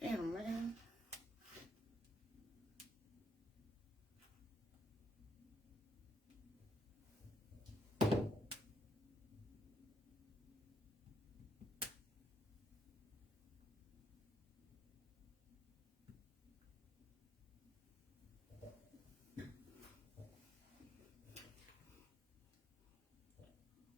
Damn, man.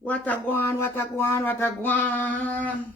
What a guan, what a guan, what a guan.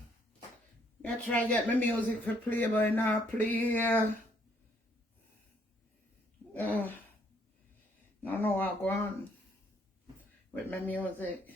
I try to get my music for play, but not play. No what guan with my music.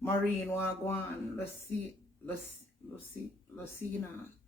Maureen Wagwan, Lucina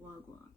Wagwan.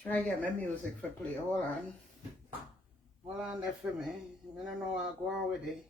Try to get my music for play. Hold on. Hold on there for me. I don't know what go on with it.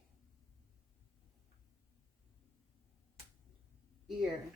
Here.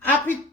Happy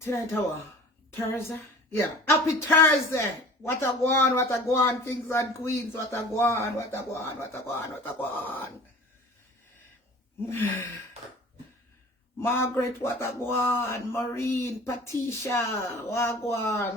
Thursday? Yeah. Happy Thursday. What a go on, kings and queens, what a go on. Margaret, what a go on. Maureen, Patricia, what a go on.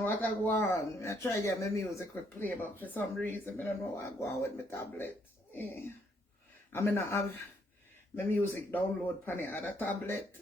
I try to get my music to play, but for some reason, I don't know what go on with my tablet. Yeah. I mean, I have my music download on the other tablet.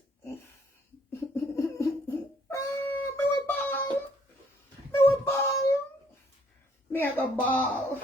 Me have a ball.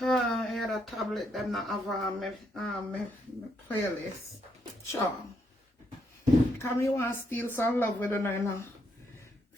I had a tablet that not have my playlist. Sure. Come you want to steal some love with the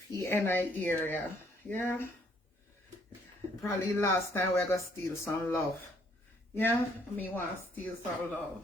NI area. Yeah. Probably last time we're gonna steal some love. Yeah. Me want to steal some love.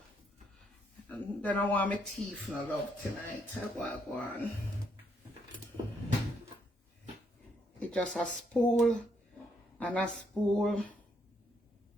And then I want my teeth no love tonight. I go on. It's just a spool and a spool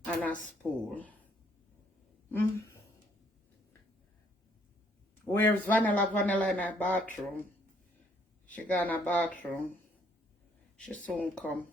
and a spool. Where's Vanilla in her bathroom? She got in her bathroom. She soon come.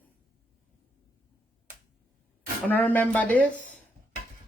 Wanna remember this?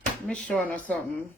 Let me show you something.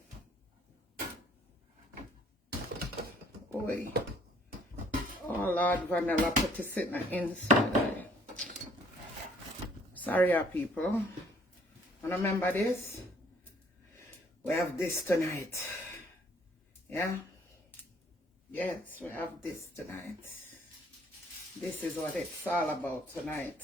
Oi. Oh Lord, Vanilla put it sitting inside. Sorry, people. And remember this? We have this tonight. Yeah? Yes, we have this tonight. This is what it's all about tonight.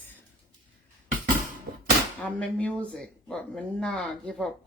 And my music, but me nah give up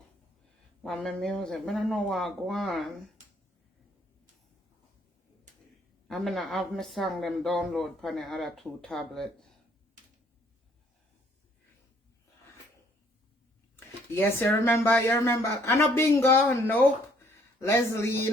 on my music. I don't know what go on. I'm gonna have my song them download on the other two tablets. Yes, you remember. Anna Bingo, nope. Leslie,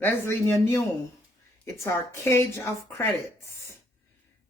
Leslie, you knew. It's our cage of credits.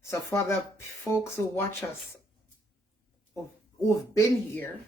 So for the folks who watch us, who've been here,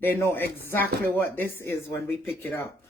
they know exactly what this is when we pick it up.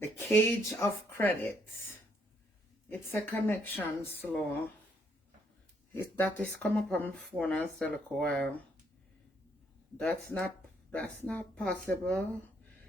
The cage of credits. It's a connection slow. That is come up on my phone and still a while. That's not possible.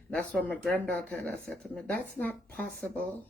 That's what my granddaughter said to me. That's not possible.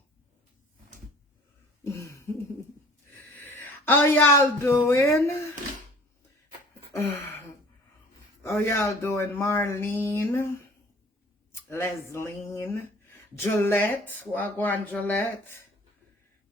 How y'all doing? How y'all doing? Marlene, Leslie, Gillette. Wagwan Gillette.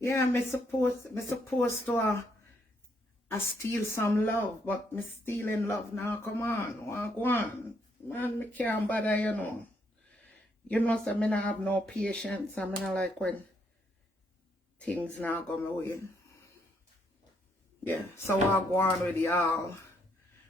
Yeah, me supposed to I steal some love, but me stealing love now. Come on, Wagwan. Man, me can't bother, you know. You know, so me not have no patience. I mean, I like when things not go my way. Yeah, so I'll go on with y'all.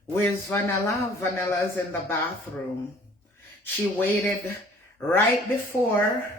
Where's Vanilla? Vanilla's in the bathroom. She waited right before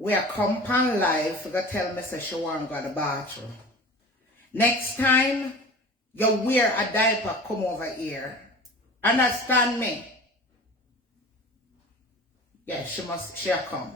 we are come on live, you tell me say she want to go to the bathroom. Next time, you wear a diaper, come over here. Understand me? Yeah, she'll come.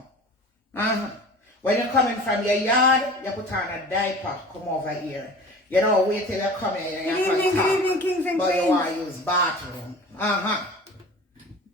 When you're coming from your yard, you put on a diaper, come over here. You don't wait till you come here and you can talk. Good evening, kings and queens. But you want to use bathroom.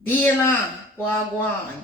Dina, Wagwan.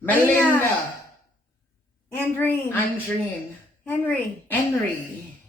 Melinda. Andreen. Henry.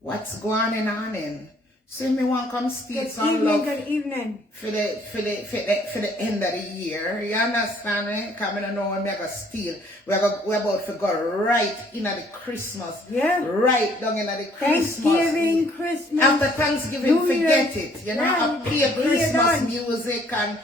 What's going on in? See me want to come steal some love. Good evening. For the end of the year. You understand me? Because I don't know when we're going to steal. We're about to go right into the Christmas. Yeah. Right down into the Christmas. Thanksgiving, Christmas. After Thanksgiving, forget it. You know, yeah, pure Christmas music and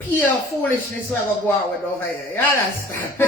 pure foolishness we're going to go out with over here. You understand?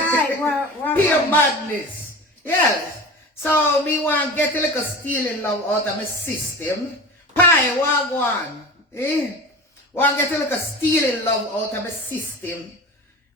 Right. Pure madness. Yes. So, me want to get a little stealing love out of my system. Pie, what go on? Want to get a little stealing love out of my system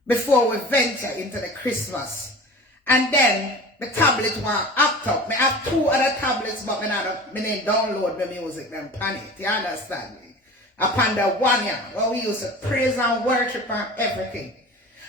before we venture into the Christmas. And then, the tablet want act up. I have 2 other tablets, but I didn't download the music and pan it. You understand me? Upon the one year, where we used to praise and worship and everything.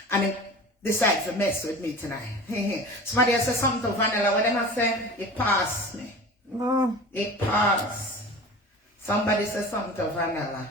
And decide to mess with me tonight. Somebody else said something to Vanilla. What am I saying? It passed me. Oh. It passed. Somebody said something to Vanilla.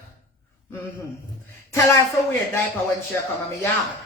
Tell her to wear diaper when she come in my yard.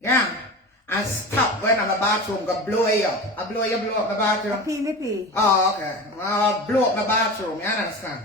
Yeah. And stop when I'm in the bathroom. Go blow you up. I blow up my bathroom. Pee. Oh, okay. I'll blow up my bathroom. You understand?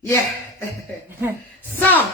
Yeah. So.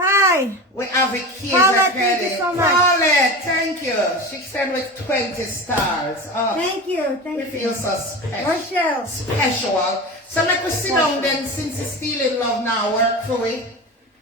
Hi. We have a kid. Paula, thank you so much. Paula, thank you. She sent with 20 stars. Oh, thank you. We feel so special. Special. So let us sit down then, since it's stealing love now, work for we.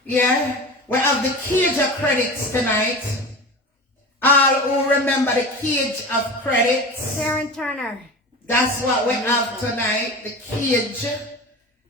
Yeah. We have the cage of credits tonight. All who remember the cage of credits. Sharon Turner. That's what we have tonight. The cage.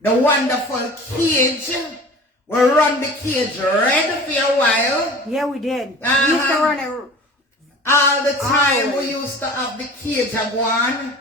The wonderful cage. We run the cage red for a while. Yeah, we did. We used to run it all the time. We used to have the cage go on.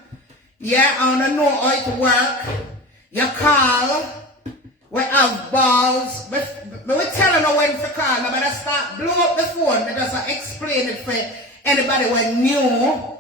Yeah, I don't know how it work. You call. We have balls. But we telling you when to call. Now, better start blow up the phone. I just explain it for anybody who new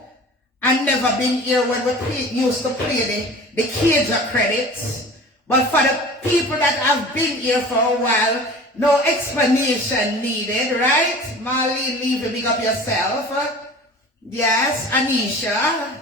and never been here when we used to play the cage of credits. But for the people that have been here for a while, no explanation needed, right? Marlene, leave it, big up yourself. Yes, Anisha.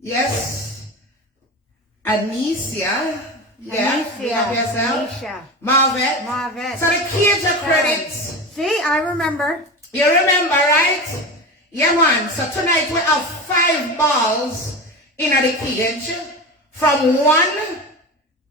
Yes. Anisha. Yeah, big up yourself. Anisha. Marvet. So the cage of credits. See, I remember. You remember, right? Yeah, man. So tonight we have 5 balls in the cage. From 1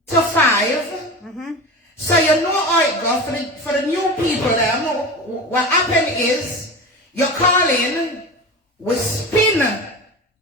to 5. So you know how it goes for the new people then. What happened is you call in, we spin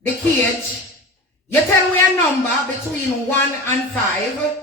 the cage, you tell me a number between 1 and 5.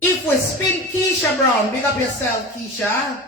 If we spin Keisha Brown, big up yourself Keisha.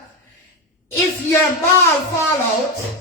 If your ball fall out,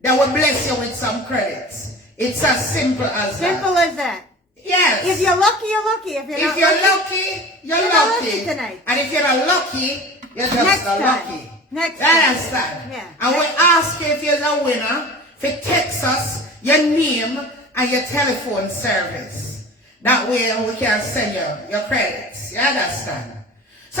then we bless you with some credits. It's as simple as that. Simple as that. Yes. If you're lucky, you're lucky. If you're lucky, you're lucky tonight. And if you're not lucky, you're just not lucky. Next time. Yeah. And we ask you if you're a winner, to text us your name and your telephone service. That way we can send you your credits. You understand? So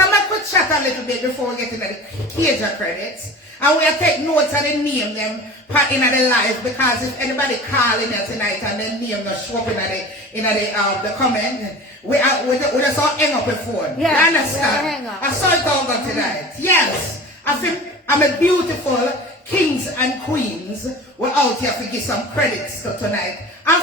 I'm going to chat a little bit before we get into the cage of credits. And we'll take notes and then name them in the live, because if anybody call in here tonight and then name not show up in the comment, we just all hang up the phone. Yeah, you understand? I saw it over tonight. Yes. I think I'm a beautiful kings and queens. We're out here to give some credits to tonight. And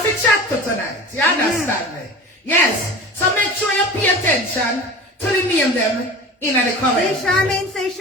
for chat to tonight. You understand me? Yes. So make sure you pay attention to the name them in the comments. See, Charmaine says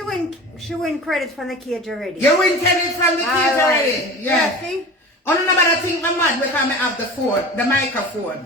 she win credits from the cage already. You win credits from the cage already? Yeah. See? Another thing I'm mad because I have the microphone.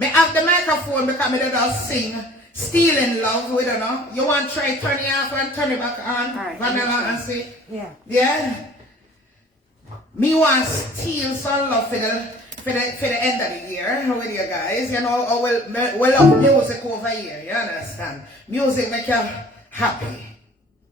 I have the microphone because I don't sing Stealing Love, we don't know. You want to try turn it off and turn it back on? Right, Vanilla and see? Yeah. Yeah? Me want to steal some love for the end of the year with you guys. You know, we love music over here, you understand? Music make you happy.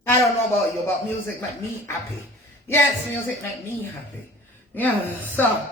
I don't know about you, but music make me happy. Yes, music make me happy. Yeah, so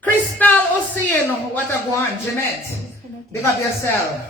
Crystal Ocean, what a go on, Jeanette. Big up yourself.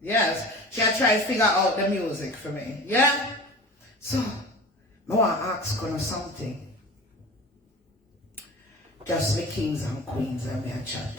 Yes, she try to figure out the music for me. Yeah? So, I want to ask you something. Just the kings and queens and me a chat.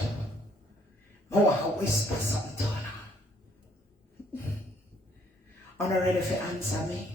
I want to whisper something to her. Are you ready for answer me?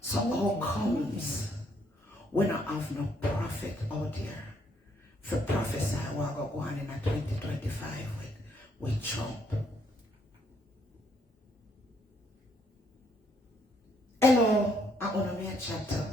So how comes when I have no prophet out there for prophesy what I go on in a 2025 with Trump? Hello, I want to make a chapter.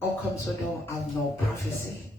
How comes we don't have no prophecy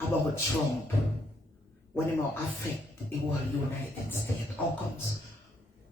about Trump when it will affect the whole United States? How comes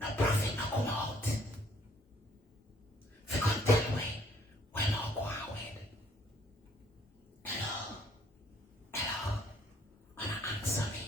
no prophet not come out? If you can tell me, we're not going with. Hello, wanna answer me?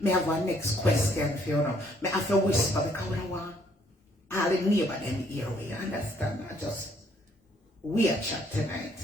Me have one next question for you now. Me have to whisper because I want all the neighbor them hear we, you understand? I just weird chat tonight.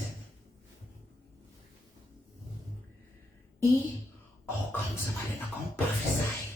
How come somebody not come prophesy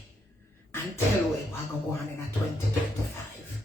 and tell you what go on in a 2025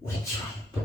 with Trump?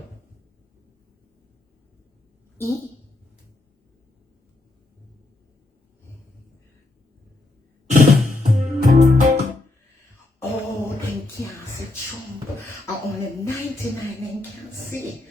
Oh, they can't see Trump. Only 99 they can't see.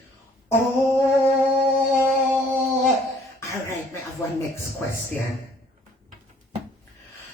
Oh, all right. I have one next question.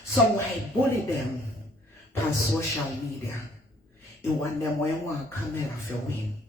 So why bully them on social media? You want them when you want camera for win.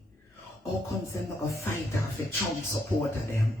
How comes them not go fight off a Trump supporter them?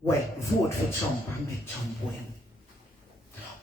Well, vote for Trump and make Trump win.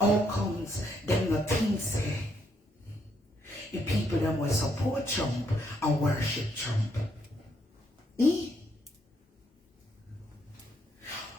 How comes them not think say the people that will support Trump and worship Trump?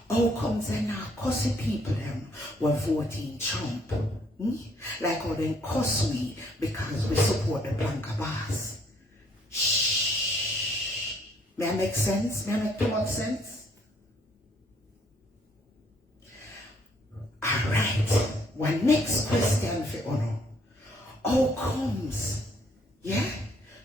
How comes they not cussing people them were voting Trump? Like how they cuss we because we support the Blanca Bass. Shh. May I make sense? May I make too much sense? Alright. One next question for Ono. How comes,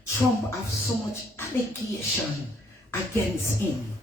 Trump have so much allegation against him?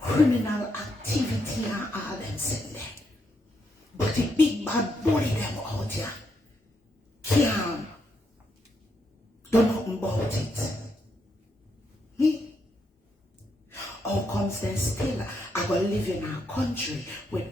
Criminal activity and all them sitting there. But the big bad bully them out here can't do nothing about it. How comes they still are going to live in our country with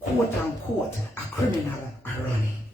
quote unquote a criminal are running?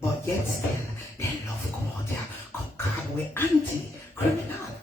But yet still, they love come out there, come call away anti-criminal.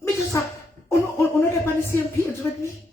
Me just have, they're on the same page with me.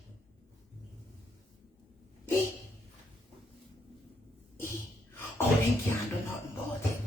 Oh, they can't do nothing about it.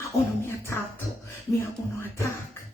I want me attack too. Me I want to attack.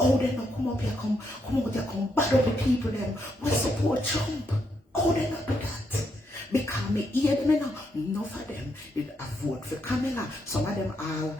Oh, they not come up here, come out here, come bad up the people them. We support Trump. Oh, they not do that. Because me hear them now. Enough of them did a vote for Kamala. Some of them all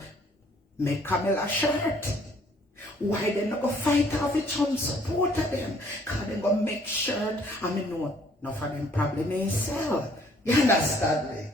make Kamala shirt. Why they not go fight off with Trump supporter them? Because they go make shirt. I mean, no, enough of them probably may sell. You understand me?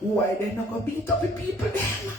Why they not go beat up the people them?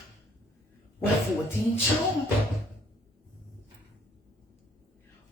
We're voting Trump.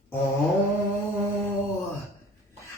Oh,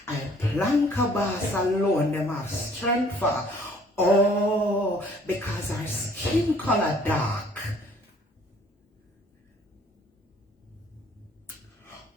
I Blanca Bass alone them have strength for. Oh, because our skin color dark.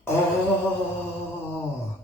Oh,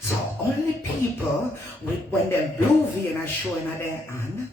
so only people with when them blue vein are showing at their hand.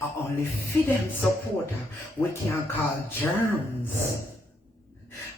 Are only for them supporter we can call germs.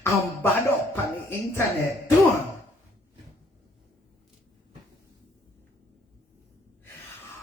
and bad up on the internet. Don't.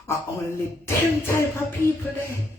Are only them type of people there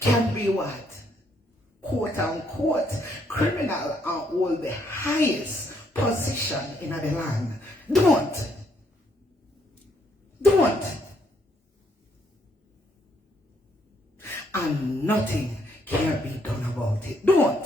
can be what? Quote unquote criminal and hold the highest position in the land. Don't. And nothing can be done about it. Don't.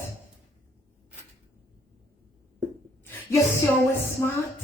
You see how we're smart?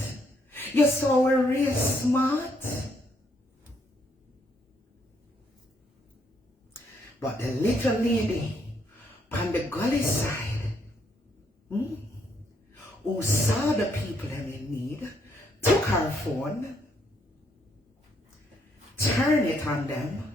You see how we're real smart? But the little lady on the gully side, who saw the people in need, took her phone, turned it on them,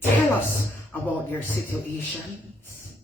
tell us about their situations,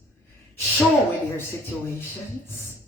show with their situations,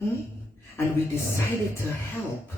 and we decided to help.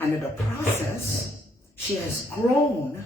And in the process, she has grown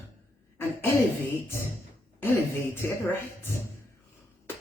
and elevated, right?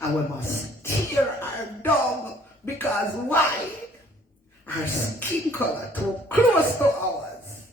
And we must tear her down because why? Her skin color too close to ours.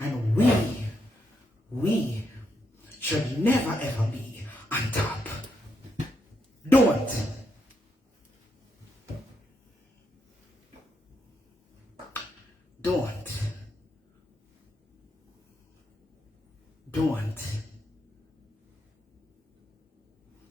And we should never ever be on top. Don't.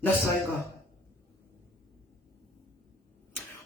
That's how you go.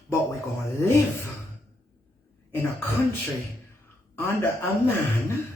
But we're going to live in a country under a man,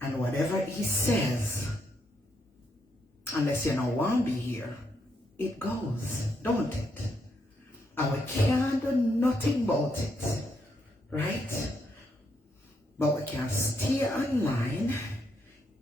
and whatever he says, unless you don't want to be here, it goes, don't it? And we can't do nothing about it, right? But we can stay online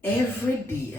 every day,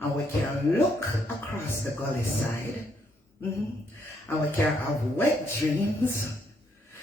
and we can look across the gully side, and we can have wet dreams,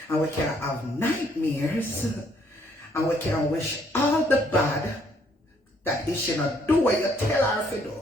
and we can have nightmares, and we can wish all the bad that they should not do what you tell her to do.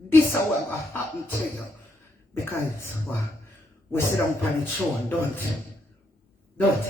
This is what will happen to you. Because well, we sit down on the throne, don't it? Don't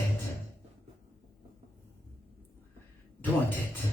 it?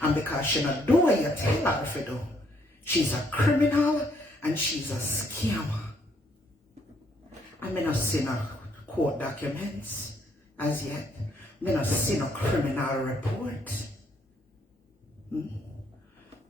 And because she not do what you tell her to do, she's a criminal and she's a scammer. I may not see no court documents as yet. I may not see no criminal report.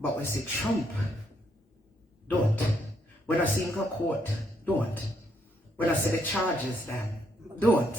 But we see Trump, don't. When I see him go to court, don't. When I see the charges then, don't.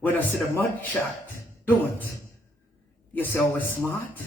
When I see the mugshot, don't. You see how we're smart?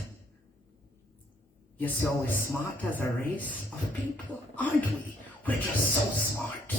You see how we're smart as a race of people, aren't we? We're just so smart.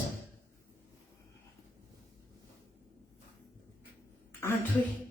Aren't we?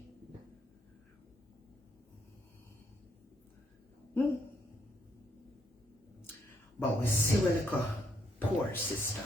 But we see we like a poor sister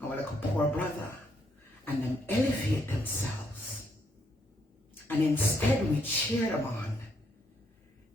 and we like a poor brother, and them elevate themselves. And instead we cheer them on.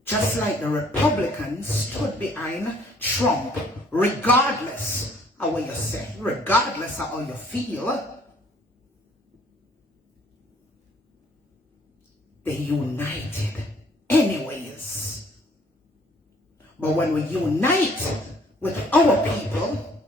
Just like the Republicans stood behind Trump, regardless of what you say, regardless of how you feel. They united anyways. But when we unite with our people,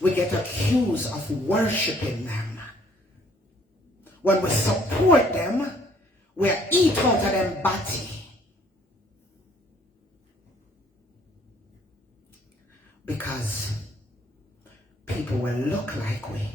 we get accused of worshiping them. When we support them, we eat out of them body. Because people will look like we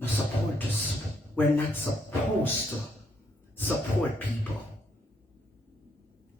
not support us. We're not supposed to support people.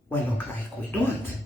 We look like we don't.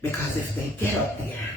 Because if they get up there,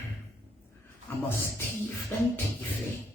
I must thief them thiefy.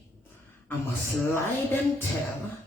I must lie them tell.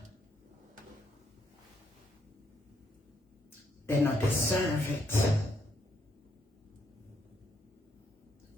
They not deserve it.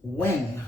When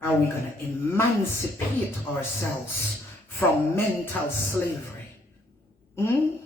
are we going to emancipate ourselves from mental slavery? When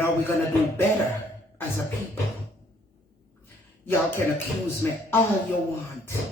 are we going to do better as a people? Y'all can accuse me all you want.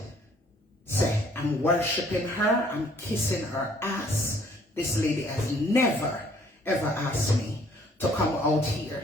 Say, I'm worshiping her, I'm kissing her ass. This lady has never, ever asked me to come out here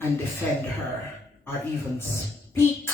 and defend her or even speak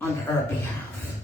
on her behalf.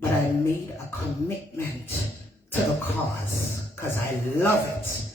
But I made a commitment to the cause because I love it.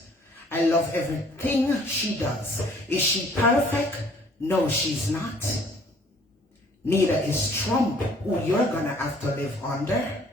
I love everything she does. Is she perfect? No, she's not. Neither is Trump, who you're gonna have to live under.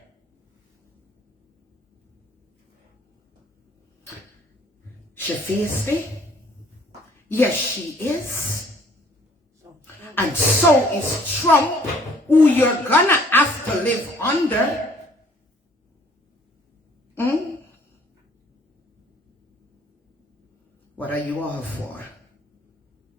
She feisty? Yes, she is. And so is Trump, who you're gonna have to live under. What are you all for?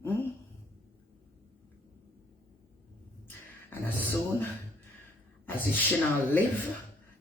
And as soon as she not live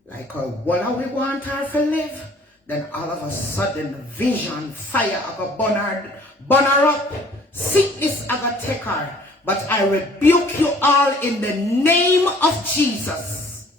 like her what we want her to live, then all of a sudden vision, fire I go burn her up, sickness I go take her. But I rebuke you all in the name of Jesus.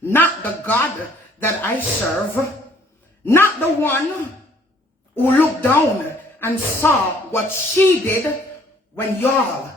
Not the God that I serve, not the one who looked down and saw what she did when y'all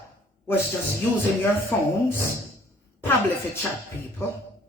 was just using your phones, probably for chat people.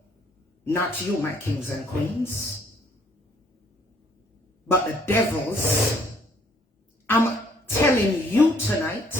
Not you, my kings and queens, but the devils. I'm telling you tonight,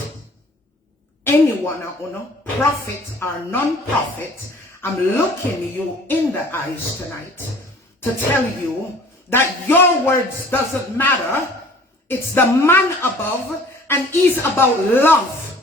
anyone who know, prophet or non-prophet, I'm looking you in the eyes tonight to tell you that your words doesn't matter. It's the man above, and he's about love.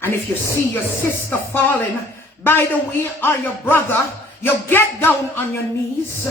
And if you see your sister falling, by the way, or your brother, you get down on your knees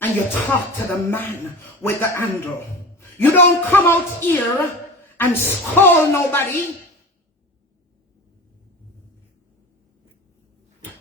and you talk to the man with the handle. You don't come out here and scold nobody.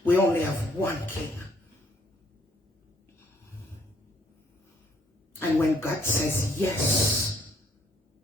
We only have one king. And when God says yes,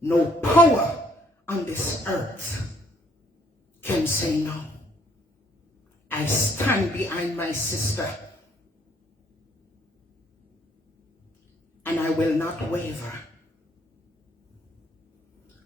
no power on this earth can say no. I stand behind my sister. And I will not waver.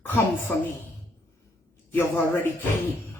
Come for me. You've already came.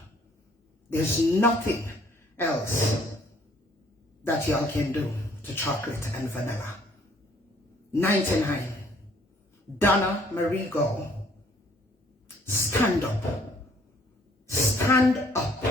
There's nothing else that y'all can do to chocolate and vanilla. 99. Donna Marigo. Stand up. Stand up.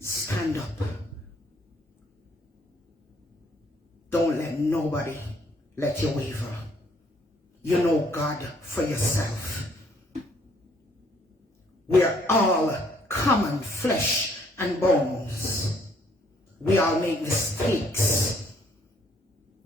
Stand up. Don't let nobody let you waver. You know God for yourself. We're all common flesh and bones. We all make mistakes.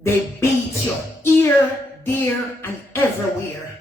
They beat you here, there, and everywhere.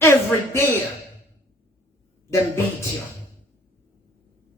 Every day, them beat you.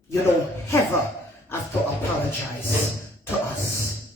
You don't ever have to apologize to us.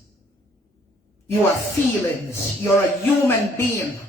You have feelings. You're a human being.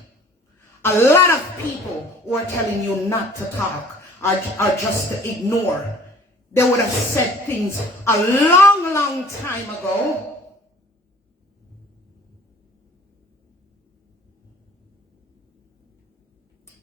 A lot of people who are telling you not to talk are just to ignore. They would have said things a long, long time ago.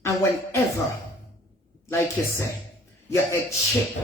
And whenever, like you say, you're a chip,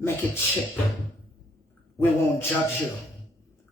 make it chip. We won't judge you.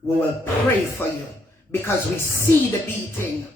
We will pray for you because we see the beating.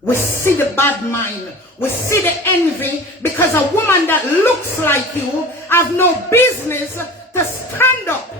We see the bad mind. We see the envy because a woman that looks like you have no business to stand up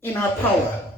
in her power.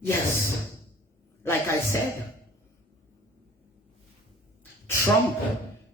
Yes, like I said, Trump,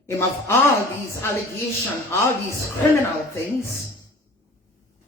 him have all these allegations, all these criminal things,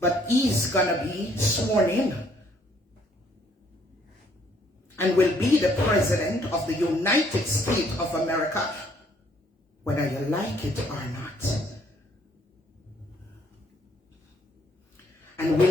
but he's gonna be sworn in and will be the president of the United States of America, whether you like it or not.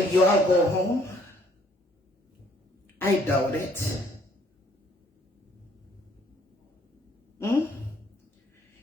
Will you all go home? I doubt it.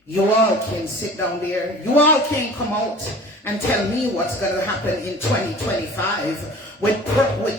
You all can sit down there. You all can come out and tell me what's going to happen in 2025 with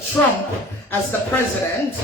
Trump as the president.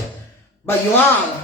But you all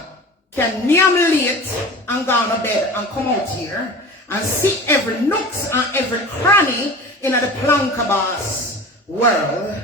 can near me late and go on to bed and come out here and see every nooks and every cranny in the Plankabas world.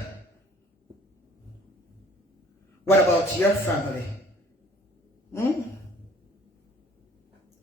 What about your family?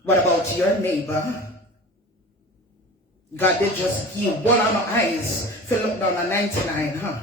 What about your neighbor? God did just give one of my eyes to look down at 99, huh?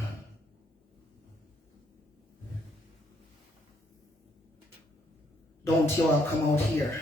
Don't you all come out here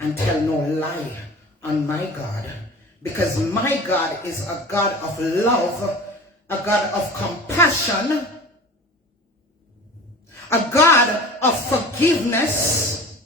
and tell no lie on my God. Because my God is a God of love, a God of compassion, a God of forgiveness.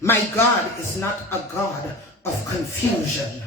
My God is not a God of confusion.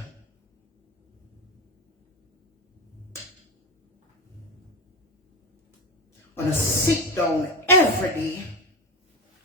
I'm going to sit down every day.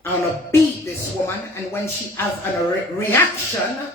I'm going to beat this woman, and when she has a reaction,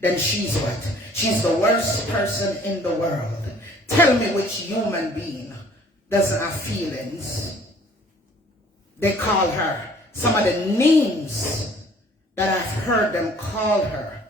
then she's what? She's the worst person in the world. Tell me which human being doesn't have feelings. They call her some of the names that I've heard them call her.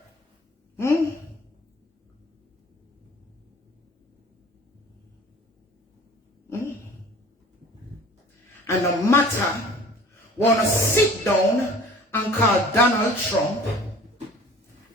And no matter, want to sit down and call Donald Trump,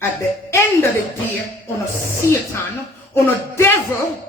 at the end of the day, on a Satan, on a devil,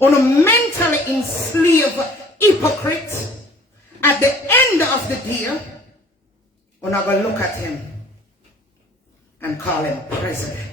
on a mentally enslaved hypocrite, at the end of the day, we're not going to look at him and call him president.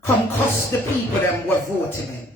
Come cuss the people them were voting in.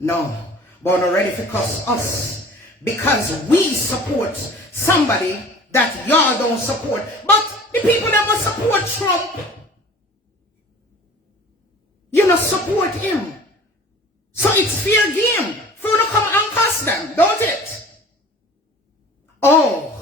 No, but we're ready to cuss us because we support somebody that y'all don't support. But the people that will support Trump, you not support him. So it's fair game for you to come and cuss them, don't it? Oh.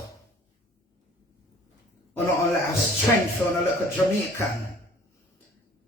On only have strength on a little Jamaican.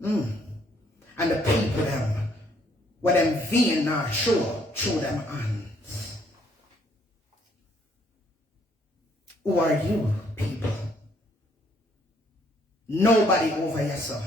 And the people them, where them vein are show through them hands. Who are you people? Nobody over here, sir,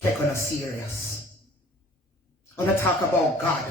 take on us serious. I'm going to talk about God.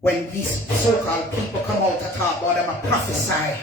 When these so-called people come out to talk about them, I prophesy.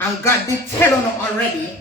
And God did tell them already.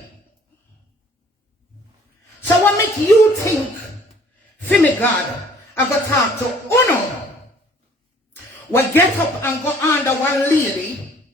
So what make you think, for me God, I go talk to Uno? We get up and go under one lady,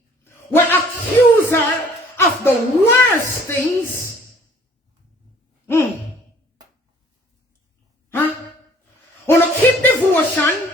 we accuse her of the worst things. Uno keep devotion,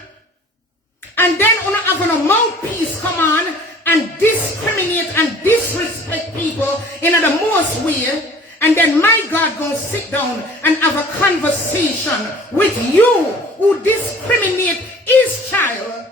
and then uno have a mouthpiece come on and discriminate and disrespect people in the most way. And then my God gonna sit down and have a conversation with you who discriminate his child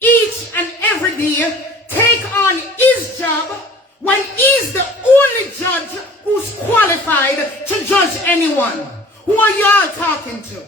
each and every day, take on his job when he's the only judge who's qualified to judge anyone. Who are y'all talking to?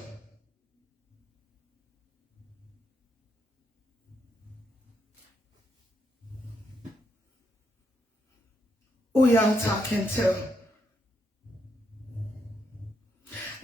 Who y'all talking to?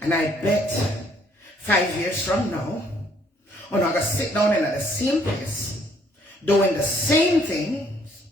And I bet 5 years from now, I'm going to sit down in the same place, doing the same things,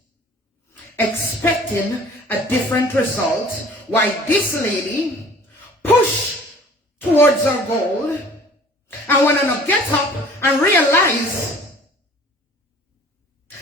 expecting a different result, while this lady push towards her goal, and when I get up and realize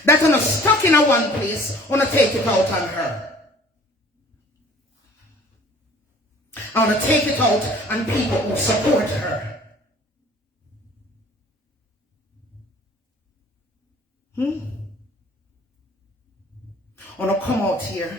that I'm not stuck in a one place, I'm going to take it out on her. I want to take it out on people who support her. want to come out here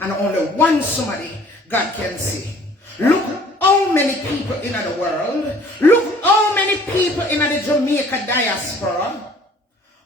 and only one somebody God can see. Look how many people in the world. Look how many people in the Jamaica diaspora.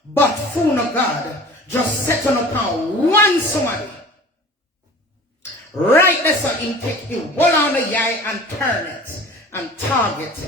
But fool of God just setting upon one somebody. Right there so he take the wall on the eye and turn it and target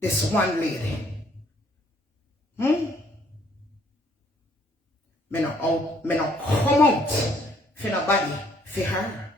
this one lady. Me not come out for nobody for her.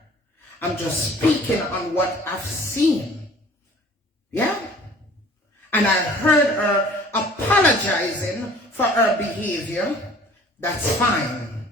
I'm just speaking on what I've seen. Yeah? And I heard her apologizing for her behavior. That's fine.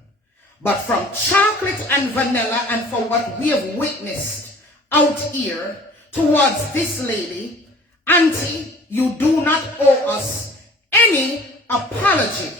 But from chocolate and vanilla and for what we have witnessed out here towards this lady, Auntie, you do not owe us any apology.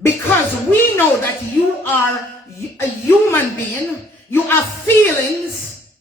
Because we know that you are a human being. You have feelings.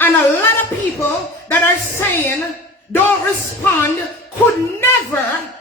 And a lot of people that are saying don't respond could never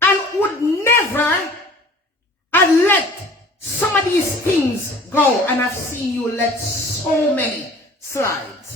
and would never let some of these things go. And I've seen you let so many slide.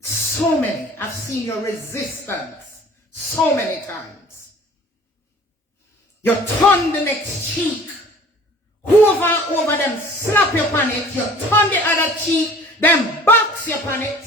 So many. I've seen your resistance so many times. You turn the next cheek. Over them, slap you upon it. You turn the other cheek, then box you upon it.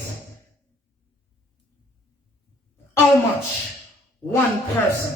How much one person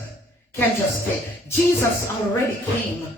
can just take? Jesus already came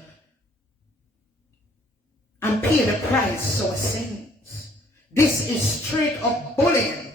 and paid the price for our sins. This is straight up bullying.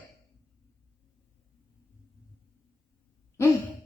And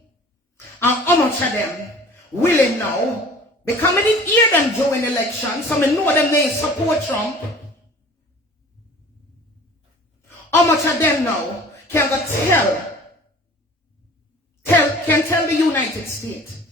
how much of them willing now? Because I didn't hear them during the election, so I know them they support Trump. How much of them now can go tell the United States,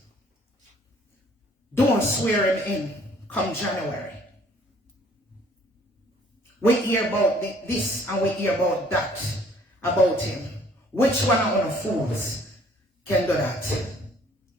don't swear him in come January. We hear about this and we hear about that about him. Which one of the fools can do that?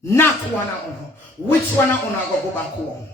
Not one of them. Which one of them go back home?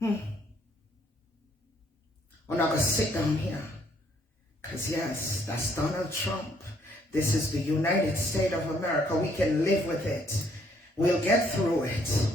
I'm not going to sit down here. Because yes, that's Donald Trump. This is the United States of America. We can live with it. We'll get through it.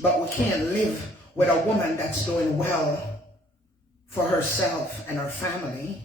But we can't live with a woman that's doing well for herself and her family.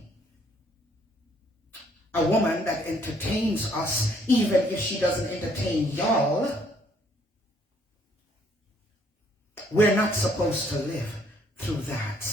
A woman that entertains us even if she doesn't entertain y'all. We're not supposed to live through that.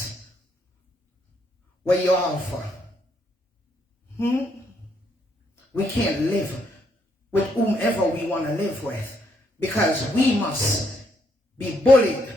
What you all for? We can't live with whomever we want to live with because we must be bullied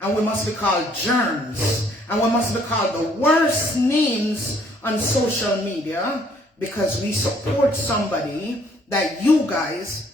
and we must be called germs and we must be called the worst names on social media because we support somebody that you guys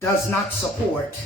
does not support.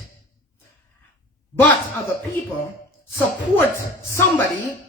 But other people support somebody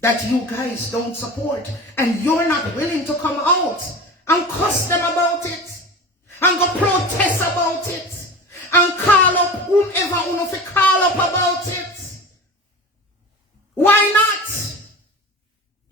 that you guys don't support. And you're not willing to come out and cuss them about it. And go protest about it. And call up whomever you know to call up about it. Why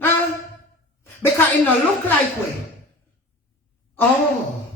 not? Because it don't look like we. Oh.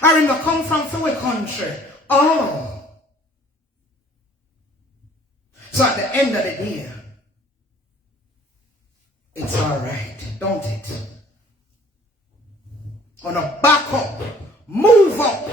I remember come from a country. Oh. So at the end of the day, it's all right, don't it? On a back up, move up.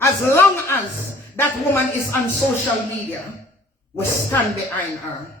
As long as that woman is on social media, we stand behind her.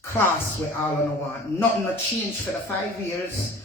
Class we all on one. Nothing has changed for the 5 years.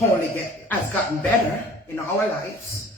Only has gotten better in our lives.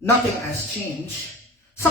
Nothing has changed. So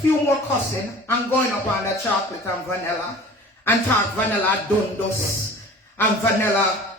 few more cussing and going up on the chocolate and vanilla and talk vanilla dundos and vanilla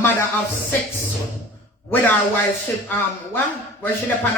mother of sex with her while she when she upon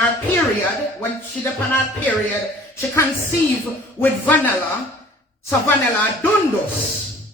her period, she conceived with vanilla, so vanilla dundos.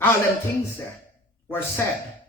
All them things there were said.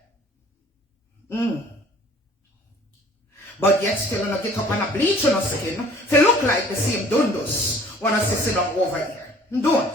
But yet still wanna get up and a bleach on her skin. If you look like the same dundus, wanna sit down over here. Don't.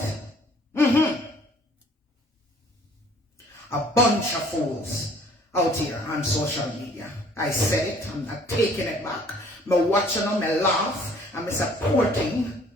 A bunch of fools out here on social media. I said it, I'm not taking it back. Me watching them, me laugh, and me supporting.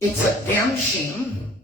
It's a damn shame.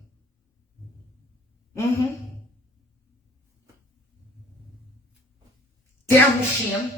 Damn shame.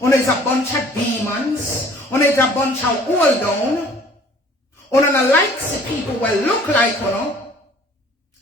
On is a bunch of demons. On is a bunch of hold down. On a likes the people will look like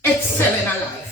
excel in a life.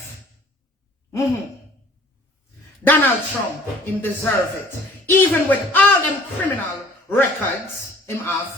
Donald Trump, him deserve it. Even with all them criminal records him have,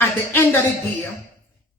at the end of the day,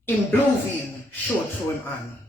him blue vein showed through him on.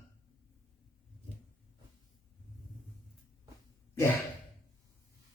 Yeah.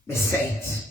Me say it.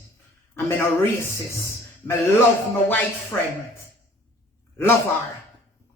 I'm not a racist. Me love my white friend. Love her.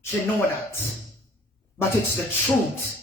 She know that. But it's the truth.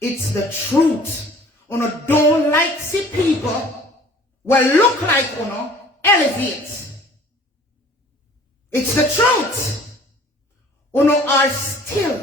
It's the truth. You don't like see people will look like elevate. It's the truth. You are still,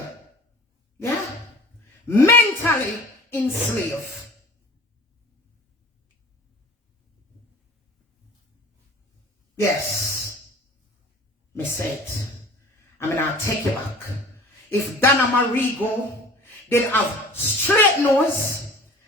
mentally enslaved. Yes, me say it. I mean, I'll take it back. If Donna Marigo did have straight nose,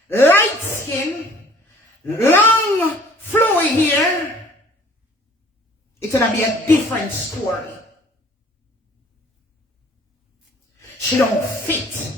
light skin, long flowy hair, it's gonna be a different story. She don't fit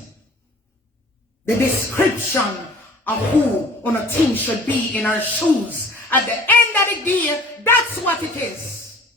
the description of who on a thing should be in her shoes. At the end of the day, that's what it is.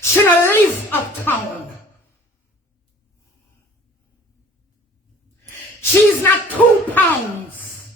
She don't live uptown. She's not 2 pounds.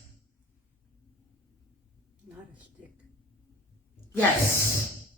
Not a stick. Yes.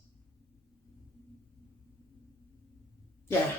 Yeah.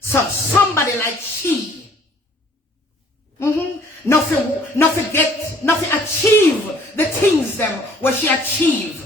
So somebody like she, nothing achieve the things them what she achieve.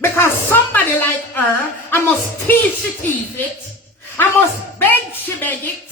Because somebody like her, I must teach it. I must beg she beg it.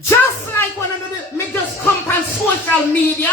Just like when me just come on social media,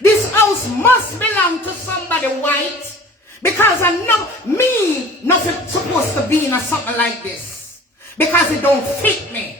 this house must belong to somebody white. Because I know me nothing supposed to be in something like this. Because it don't fit me.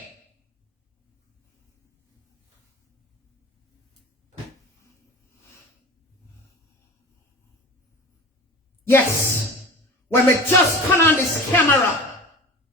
Yes, when we just turn on this camera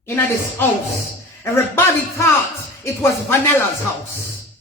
in this house, everybody thought it was Vanilla's house.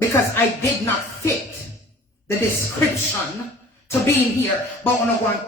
Because I did not fit the description to be in here. But I'm going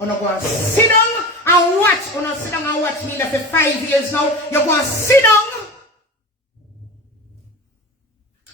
to sit down and watch. I'm going to sit down and watch me for 5 years now. You're going to sit down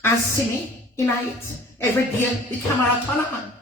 and see me. It every day the camera turn on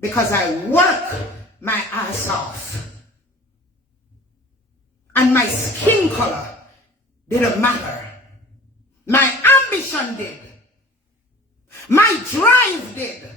because I work my ass off and my skin color didn't matter. My ambition did. My drive did.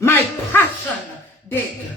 My passion did.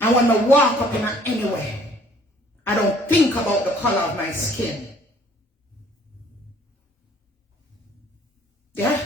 And when I walk up in anywhere, I don't think about the color of my skin. Yeah?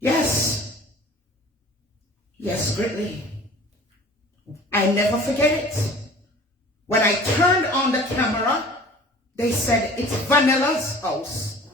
Yes. Yes, greatly. I never forget it. When I turned on the camera, they said it's Vanilla's house.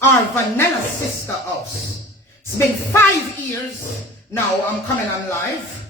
Or Vanilla's sister house. It's been 5 years now I'm coming on live.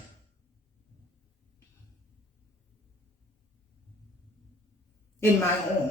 In my home.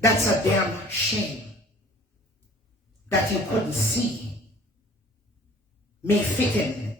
That's a damn shame that you couldn't see me fitting.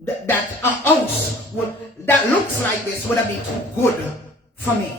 That a house that looks like this would have been too good for me.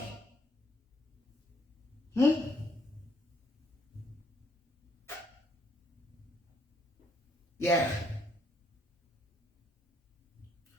Yeah.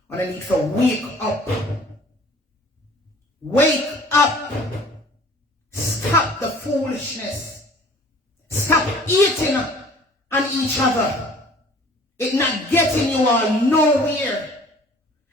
And I need to wake up. Wake up. Stop the foolishness. Stop eating on each other. It's not getting you all nowhere.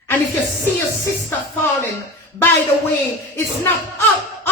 And if you see your sister falling, by the way, it's not up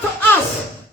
to us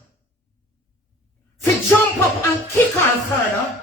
to jump up and kick her further.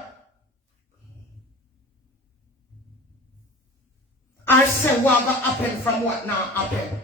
I say what will happen from what now happen.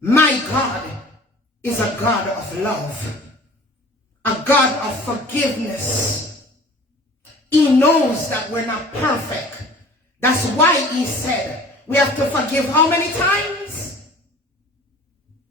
My God is a God of love, a God of forgiveness. He knows that we're not perfect. That's why he said we have to forgive how many times?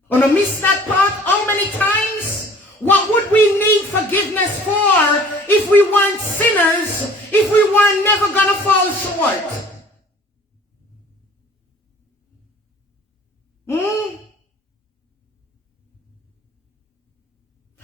Wanna miss that part? How many times? What would we need forgiveness for if we weren't sinners, if we weren't never gonna fall short?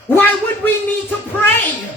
Why would we need to pray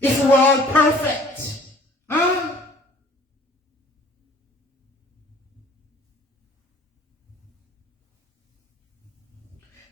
if we're all perfect?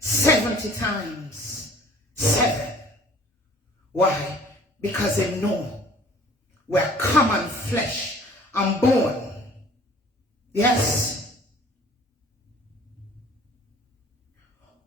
70 times 7. Why? Because they know we're common flesh and bone. Yes.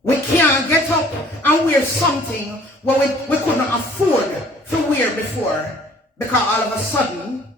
We can't get up and wear something what we couldn't afford to wear before, because all of a sudden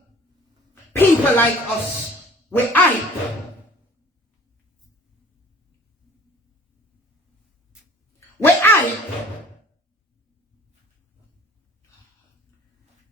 people like us, we hype. We hype.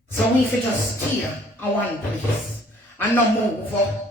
So we should just stay in one place and not move up.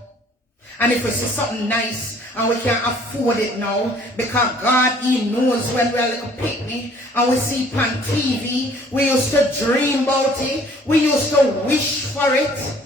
And if we see something nice and we can't afford it now, because God, he knows when we're a little picnic and we see it on TV, we used to dream about it, we used to wish for it.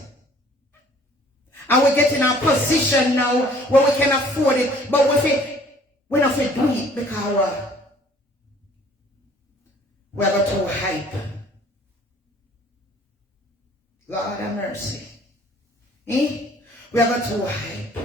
And we get in a position now where we can afford it, but we don't feel do it because we're too hype. Lord have mercy. We are too hype.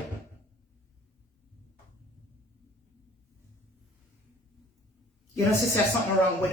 You know, sister, there's something wrong with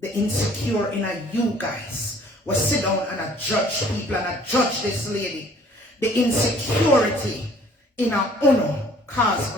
the insecure in you guys will sit down and judge people and judge this lady. The insecurity in her cause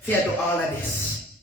for you do all of this.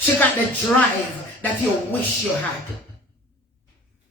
She got the drive that you wish you had.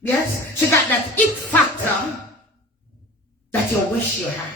Yes? She got that it factor that you wish you had.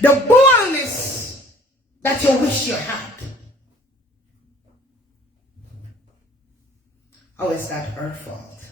The boldness that you wish you had. How is that her fault?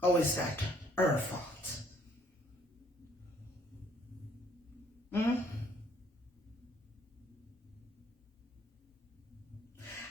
How is that her fault?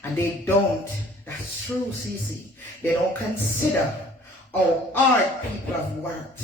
And they don't, that's true, Cece. They don't consider how hard people have worked.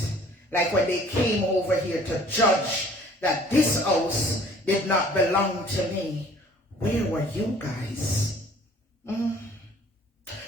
Like when they came over here to judge that this house did not belong to me. Where were you guys?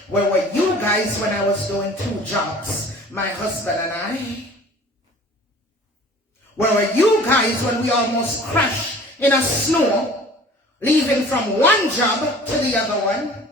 Where were you guys when I was doing 2 jobs, my husband and I? Where were you guys when we almost crashed in a snow, leaving from one job to the other one?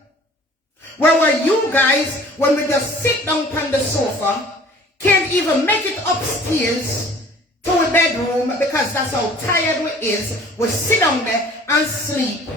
Where were you guys when we just sit down on the sofa, can't even make it upstairs to a bedroom because that's how tired we is. We sit down there and sleep.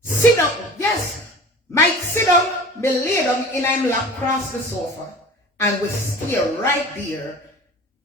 Sit down, yes. Mike sit down, me lay down in I'm lap across the sofa, and we stay right there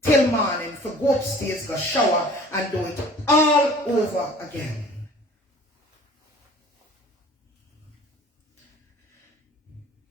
till morning for go upstairs, go shower, and do it all over again.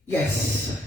Yes.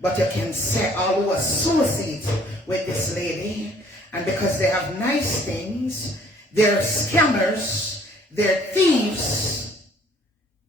But you can say all who associate with this lady, and because they have nice things, they're scammers, they're thieves,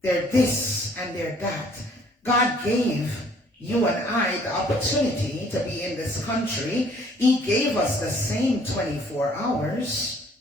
they're this and they're that. God gave you and I the opportunity to be in this country. He gave us the same 24 hours.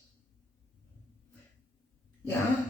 Yeah?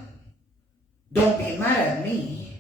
Don't be mad at me.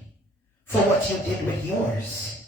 for what you did with yours.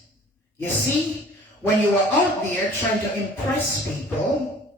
You see, when you were out there trying to impress people,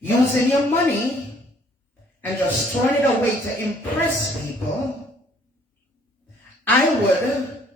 using your money and just throwing it away to impress people, I would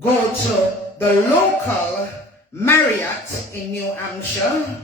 go to the local Marriott in New Hampshire.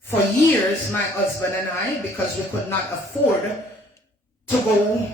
For years, my husband and I, because we could not afford to go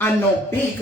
on no big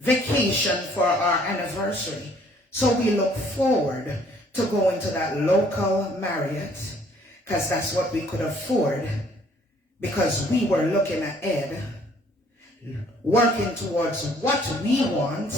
vacation for our anniversary. So we look forward to going to that local Marriott because that's what we could afford, because we were looking ahead, working towards what we want.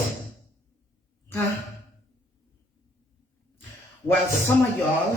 While some of y'all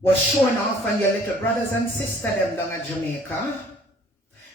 was showing off on your little brothers and sisters them down at Jamaica,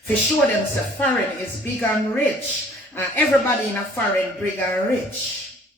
for sure them say foreign is big and rich, and everybody in a foreign big and rich.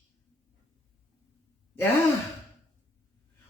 Yeah.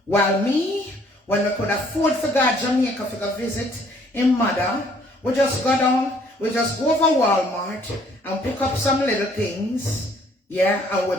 While me, when we could afford to go to Jamaica for go visit in mother, we just go down, we just go over Walmart and pick up some little things, yeah, and we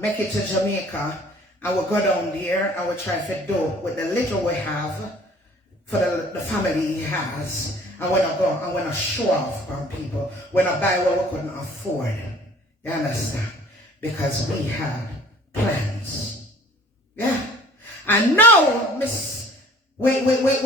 make it to Jamaica, and we go down there and we try to do with the little we have for the family he has, and when I go and when I show off on people, when I buy what we couldn't afford. You understand? Because we had plans. Yeah. And now, we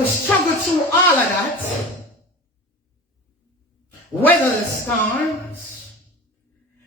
struggle through all of that. Weather the storms,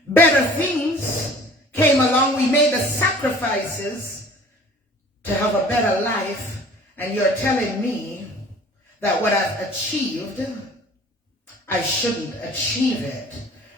better things came along. We made the sacrifices to have a better life. And you're telling me that what I've achieved, I shouldn't achieve it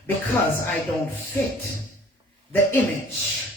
because I don't fit the image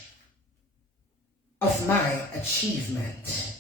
of my achievement.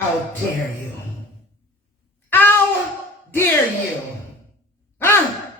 How dare you? How dare you? Huh?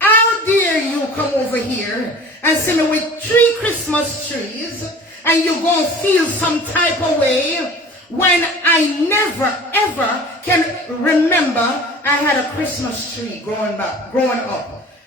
How dare you come over here and see me with 3 Christmas trees and you gonna feel some type of way when I never ever can remember I had a Christmas tree growing up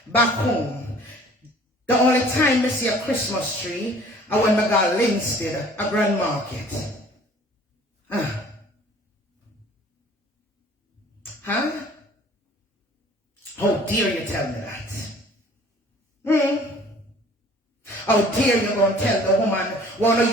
back home. The only time I see a Christmas tree I when I got Linstead, a grand market. Huh? How dare you tell me that? How dare you go and tell the woman wanna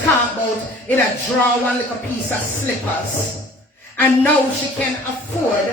talk about in a draw one little piece of slippers, and now she can afford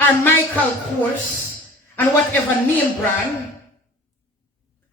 a Michael Kors and whatever name brand,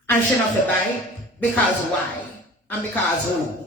and she not to buy it because why? And because who?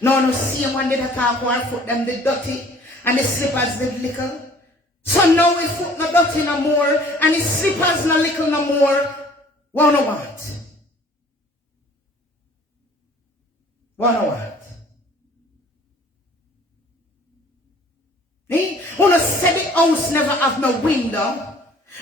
No see one did talk who her foot them the dirty and the slippers did little. So now his foot not dirty no more and his slippers not little no more. What no want? What no want? Wanna say the house never have no window.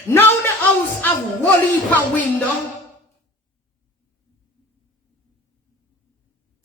Now the house have one heap of window.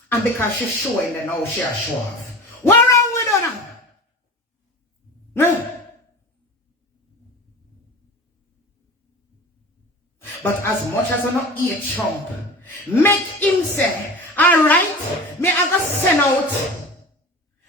And because she's showing the now she a show off. What wrong with her now? No. But as much as I not eat Trump, make him say, all right, me I go send out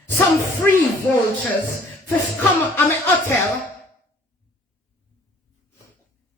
some free vultures to come at my hotel,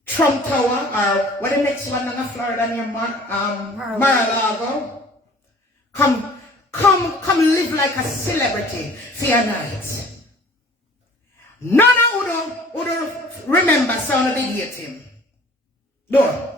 Trump Tower, or what the next one in Florida near Mar-a-Lago. Come live like a celebrity for your night. None of you remember sound did hate him. No.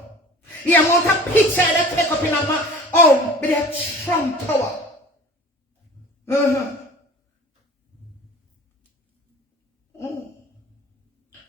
He want a picture that take up in a but that Trump Tower.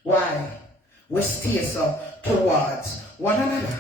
Why? We stay so towards one another.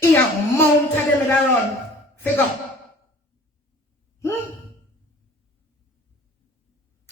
He have mounted them in a run. Figure.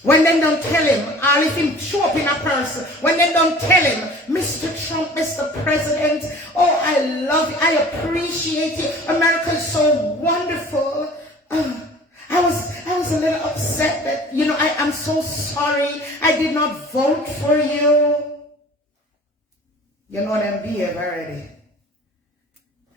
When they don't tell him, or if him show up in a person, when they don't tell him, Mr. Trump, Mr. President, oh, I love you, I appreciate you, America is so wonderful. I was was a little upset that, you know, I am so sorry. I did not vote for you. You know them behave already.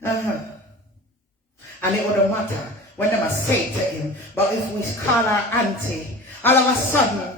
And it wouldn't matter when they must say to him, but if we call our auntie, all of a sudden,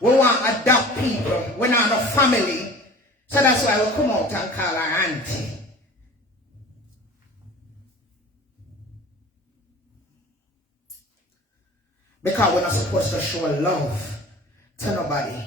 we want to adopt people. We're not a family. So that's why we come out and call our auntie. Because we're not supposed to show love to nobody.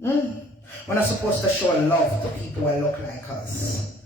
We're not supposed to show love to people who look like us.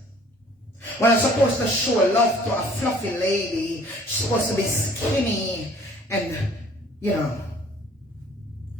We're not supposed to show love to a fluffy lady. She's supposed to be skinny and, you know,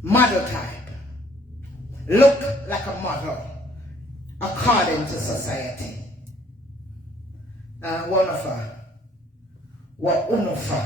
model type. Look like a model according to society. Wonderful. What wonderful.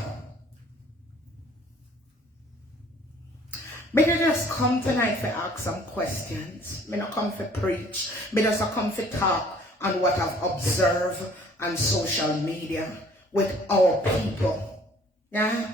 May I just come tonight to ask some questions. May not come to preach. May just come to talk on what I've observed on social media with our people. Yeah?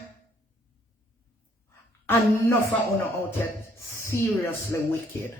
Enough of us out there seriously wicked.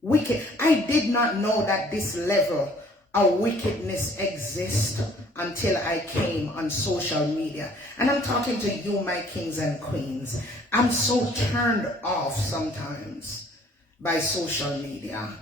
Wicked. I did not know that this level of wickedness exists until I came on social media. And I'm talking to you, my kings and queens. I'm so turned off sometimes by social media.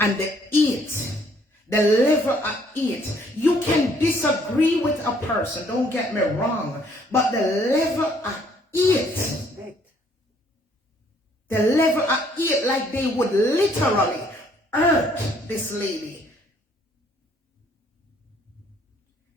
And the level of it, you can disagree with a person, don't get me wrong, but the level of it, like they would literally hurt this lady.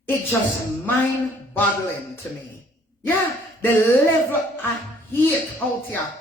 It's just mind-boggling to me. Yeah, the level of hate out here.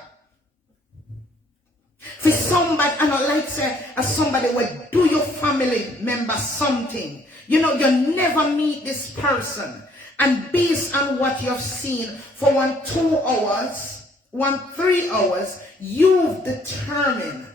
For somebody, and I like to say, as somebody would do your family member something. You know, you never meet this person. And based on what you've seen for 2 hours, 3 hours, you've determined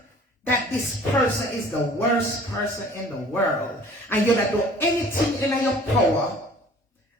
that this person is the worst person in the world. And you're going to do anything in your power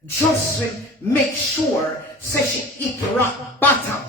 just to make sure say she hit rock bottom.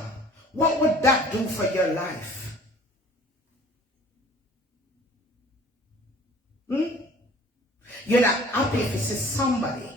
What would that do for your life? You're not happy if you see somebody,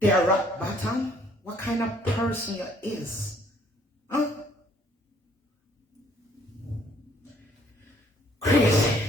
they're rock bottom. What kind of person you is? Huh? Crazy.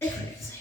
It's crazy.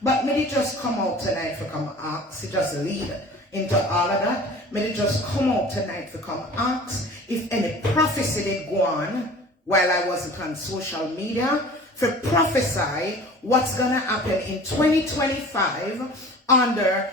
But may they just come out tonight for come ask. Just lead into all of that. May they just come out tonight for come ask if any prophecy did go on while I wasn't on social media. For prophesy what's gonna happen in 2025 under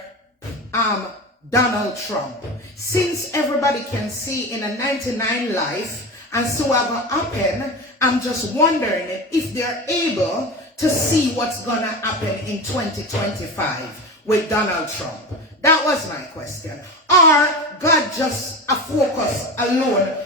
Donald Trump. Since everybody can see in a 99 life and so what will happen, I'm just wondering if they're able to see what's gonna happen in 2025 with Donald Trump. That was my question. Or God just a focus alone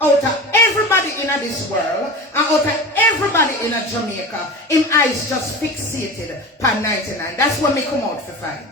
out of everybody in this world and out of everybody in Jamaica, him eyes just fixated per 99. That's what me come out for find out.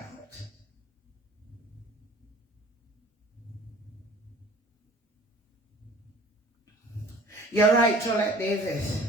You're right, Jolette Davis.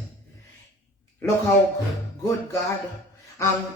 Look how good God,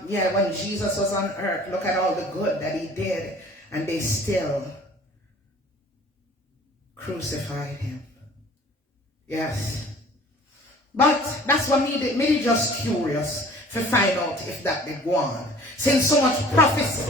yeah, when Jesus was on earth, look at all the good that he did, and they still crucified him. Yes. But that's what made me just curious to find out if that did go on. Since so much prophets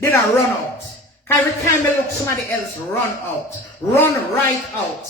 did not run out. Every time I look somebody else run right out.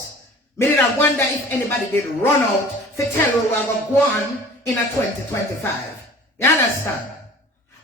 Me did I wonder if anybody did run out to tell you we are going to go on in a 2025. You understand?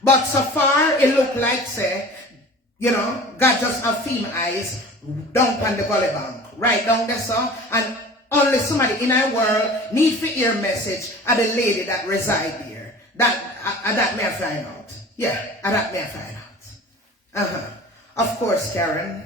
But so far it looked like say, you know, God just have female eyes down on the gully bank. Right down there, so, and only somebody in our world need to hear message of the lady that reside here. That may I find out. Yeah, that may I find out. Of course, Karen.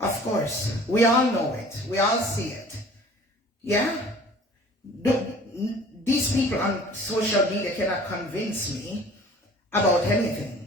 Of course. We all know it. We all see it. Yeah? These people on social media cannot convince me about anything.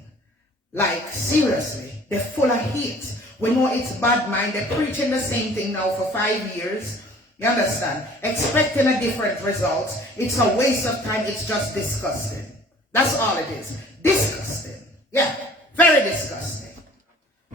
Like, seriously, they're full of hate. We know it's bad mind. They're preaching the same thing now for 5 years. You understand? Expecting a different result. It's a waste of time. It's just disgusting. That's all it is. Disgusting. Yeah, very disgusting.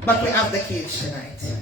But we have the cage tonight.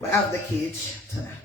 We have the cage tonight.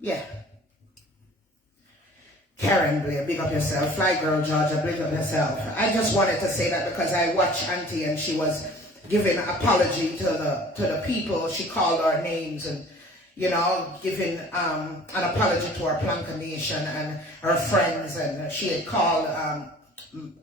Yeah. Karen Blair, big up yourself. Fly Girl Georgia, big up yourself. I just wanted to say that because I watched Auntie and she was giving an apology to the people. She called our names and, you know, giving an apology to our Planka Nation and her friends, and she had called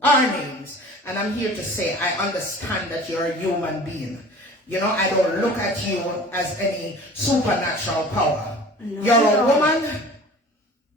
our names. And I'm here to say I understand that you're a human being. You know, I don't look at you as any supernatural power. No, you're a woman.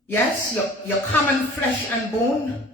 Yes, you're common flesh and bone.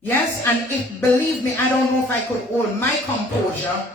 Yes, and if, believe me, I don't know if I could hold my composure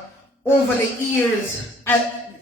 over the years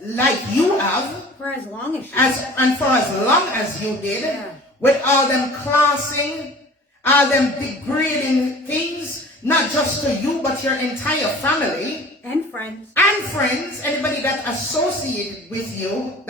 like you have. For as long as you and for as long as you did. Yeah. With all them classing, all them degrading things, not just to you, but your entire family. And friends. And friends, anybody that associated with you,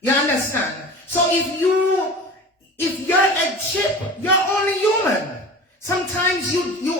you understand? So if you're a chip, you're only human. Sometimes you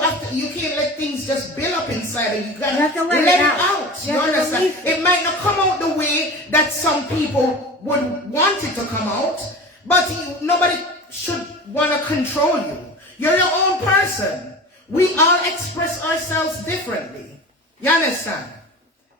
can't let things just build up inside, and you gotta let it out. You understand? It might not come out the way that some people would want it to come out, but nobody should want to control you. You're your own person. We all express ourselves differently. You understand?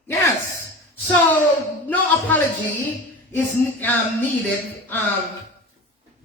Yes. So no apology is needed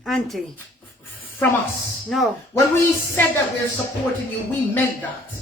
Auntie, from us. No. When we said that we're supporting you, we meant that.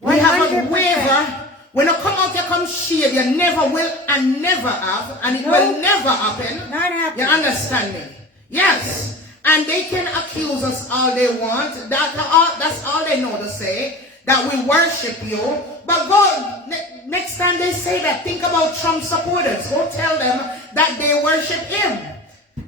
We haven't wavered. When you come out, you come shade. You never will and never have, and it will never happen. Not happen. You understand me? Yes. And they can accuse us all they want. That's all they know to say, that we worship you. But God, next time they say that, think about Trump supporters. Go tell them that they worship him.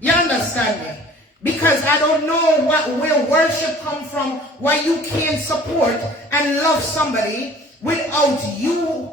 You understand me? Because I don't know where worship comes from, why you can't support and love somebody without you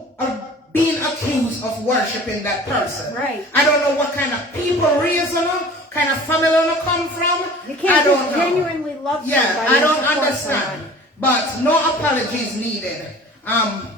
being accused of worshiping that person. Right. I don't know what kind of people raise them, kind of family they come from. You can't just genuinely love somebody. Yeah, I don't understand. Somebody. But no apologies needed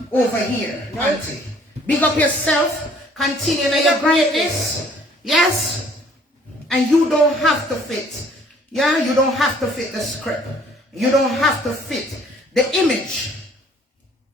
over here, nope. Auntie. Big up yourself. Continue in your greatness. Yes. And you don't have to fit. Yeah, you don't have to fit the script. You don't have to fit the image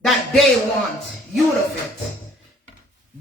that they want you to fit.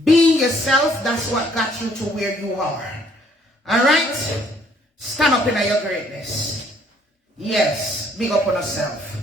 Be yourself. That's what got you to where you are. All right? Stand up in your greatness. Yes. Big up on yourself.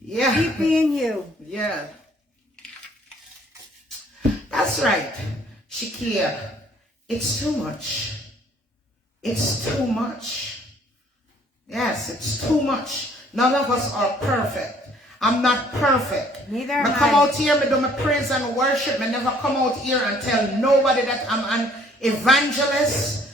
Yeah. Keep being you. Yeah. That's right. Shakia, it's too much. It's too much. Yes, it's too much. None of us are perfect. I'm not perfect. Neither am I. Come out here, I do my praise and worship. I never come out here and tell nobody that I'm an evangelist.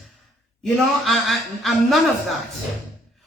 You know, I'm none of that.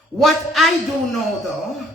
What I do know, though,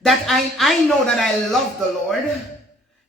that I know that I love the Lord.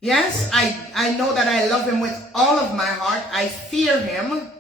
Yes, I know that I love him with all of my heart. I fear him.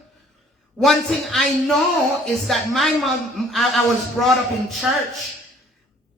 One thing I know is that my mom, I was brought up in church.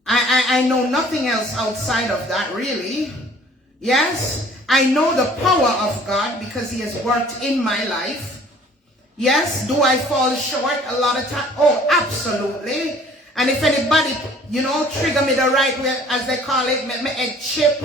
I know nothing else outside of that, really. Yes, I know the power of God because he has worked in my life. Yes, do I fall short a lot of time? Oh, absolutely. And if anybody, you know, trigger me the right way, as they call it, me head chip,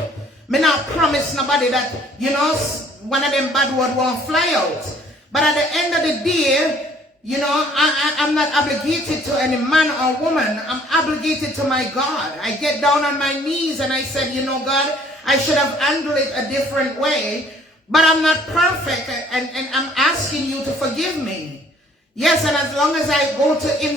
me not promise nobody that, you know, one of them bad words won't fly out. But at the end of the day, you know, I'm not obligated to any man or woman. I'm obligated to my God. I get down on my knees and I said, you know, God, I should have handled it a different way. But I'm not perfect, and I'm asking you to forgive me. Yes, and as long as I go to him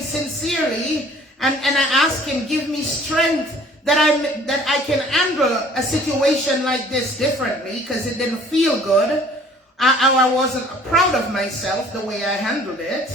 sincerely, and I ask him, give me strength that I can handle a situation like this differently, because it didn't feel good. I wasn't proud of myself the way I handled it.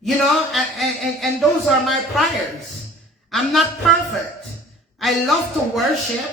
You know, and those are my prayers. I'm not perfect. I love to worship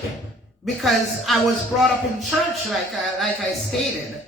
because I was brought up in church, like I stated.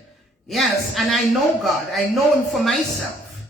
Yes, and I know God. I know him for myself.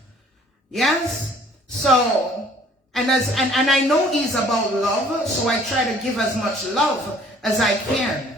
Yes? So, and I know he's about love, so I try to give as much love as I can.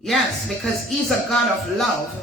Yes, because he's a God of love.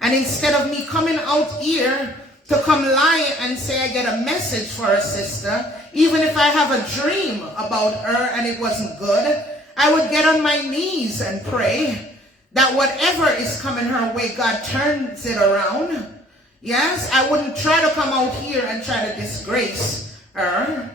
And instead of me coming out here to come lie and say I get a message for a sister, even if I have a dream about her and it wasn't good, I would get on my knees and pray that whatever is coming her way, God turns it around. Yes, I wouldn't try to come out here and try to disgrace her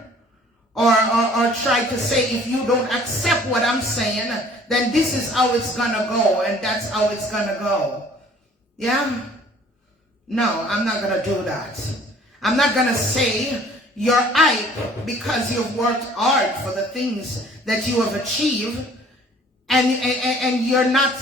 or try to say, if you don't accept what I'm saying, then this is how it's gonna go and that's how it's gonna go. Yeah? No, I'm not gonna do that. I'm not gonna say you're hype because you've worked hard for the things that you have achieved and you're not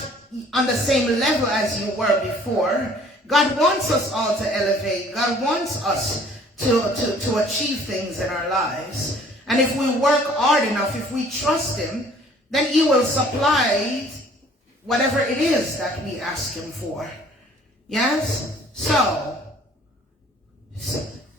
on the same level as you were before. God wants us all to elevate. God wants us to achieve things in our lives. And if we work hard enough, if we trust him, then he will supply whatever it is that we ask him for. Yes? So,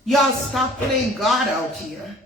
y'all stop playing God out here.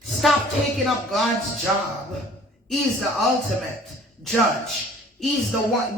Stop taking up God's job. He's the ultimate judge. He's the one.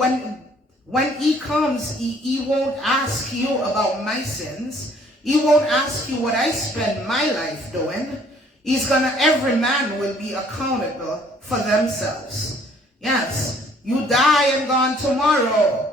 When he comes, he won't ask you about my sins. He won't ask you what I spend my life doing. Every man will be accountable for themselves. Yes. You die and gone tomorrow.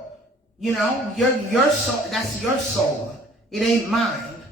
You know, your soul, that's your soul. It ain't mine.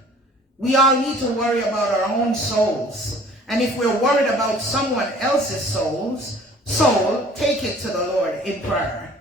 We all need to worry about our own souls. And if we're worried about someone else's soul, take it to the Lord in prayer.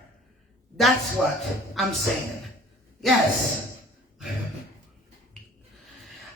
That's what I'm saying. Yes.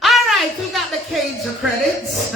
All right, we got the cage of credits.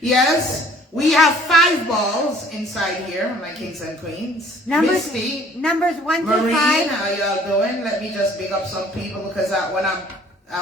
Yes. We have 5 balls inside here, my kings and queens. Misty. Numbers 1 through 5. Marine, how y'all doing? Let me just big up some people because when I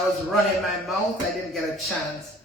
was running my mouth, I didn't get a chance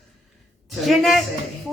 to say.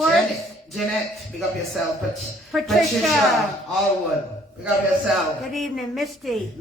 Jeanette, big up yourself. Patricia, Allwood, big up yourself. Good evening, Misty.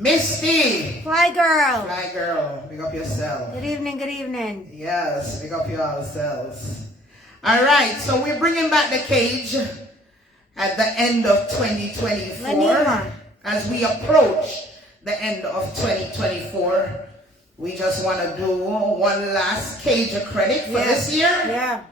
Fly girl, big up yourself. Good evening. Yes, big up yourselves. All right, so we're bringing back the cage at the end of 2024. As we approach the end of 2024, we just want to do one last cage of credit for this year. Yeah.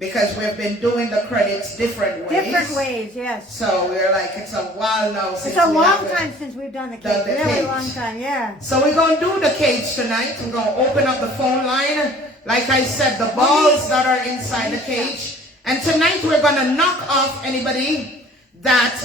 Because we've been doing the credits different ways. Yes. So we're like, it's a while now since it's a long time since we've done the cage. Really long time, yeah. So we're going to do the cage tonight. We're going to open up the phone line. Like I said, the balls that are inside the cage. And tonight we're going to knock off anybody that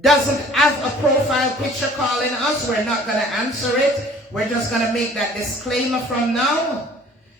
doesn't have a profile picture calling us. We're not going to answer it. We're just going to make that disclaimer from now.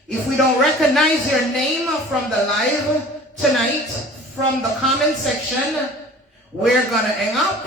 If we don't recognize your name from the live tonight, from the comment section, we're going to hang up.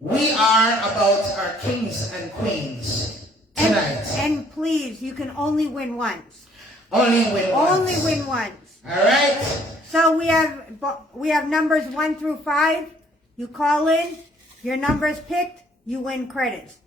We are about our kings and queens tonight. And please, you can only win once. Only win once. All right. So we have numbers 1 through 5. You call in, your number is picked, you win credits.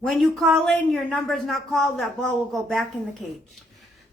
When you call in, your number is not called, that ball will go back in the cage.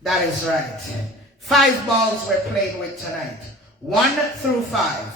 That is right. 5 balls we're playing with tonight. 1 through 5.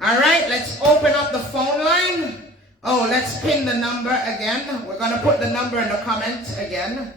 All right, let's open up the phone line. Oh, let's pin the number again. We're going to put the number in the comment again.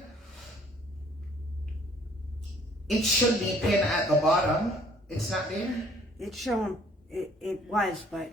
It should be pinned at the bottom. It's not there? It's shown. It was, but...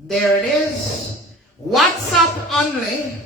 There it is. WhatsApp only.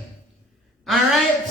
All right.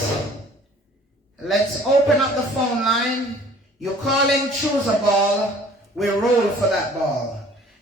Let's open up the phone line. You call in, choose a ball. We roll for that ball.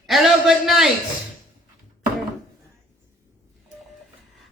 Hello, good night.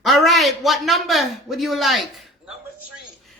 All right, what number would you like? Number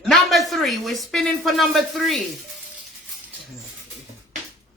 3. Number 3. We're spinning for number 3.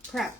Crap.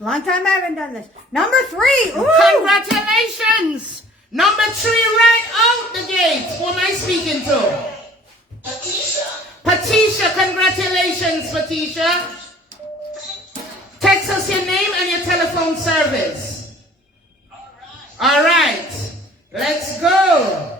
Long time I haven't done this. Number 3. Ooh. Congratulations. Number 3 right out the gate. Who am I speaking to? Patricia, congratulations, Patricia. Text us your name and your telephone telephone service. All right. Let's go.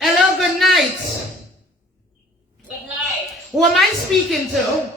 Hello, good night. Good night. Who am I speaking to?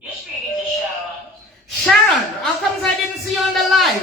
You're speaking to Sharon. Sharon. How comes I didn't see you on the live?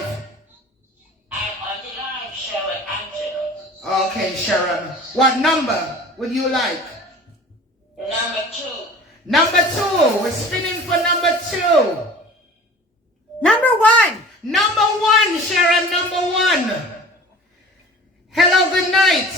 I'm on the line, Sharon Angela. Okay, Sharon. What number would you like? Number 2. Number 2. We're spinning for number 2. Number 1. Number 1, Sharon. Number 1. Hello, good night.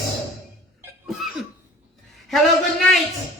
Hello, good night.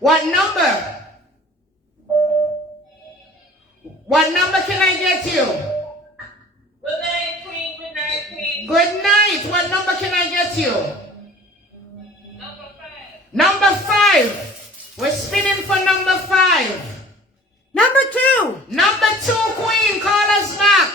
What number? What number can I get you? Good night, Queen. Good night, Queen. Good night. What number can I get you? Number 5. Number 5. We're spinning for number 5. Number 2. Number 2, Queen. Call us back.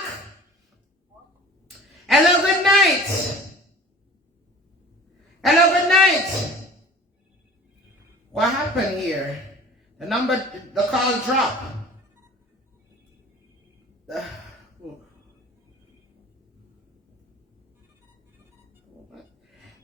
Hello, good night. Hello, good night. What happened here? The call dropped.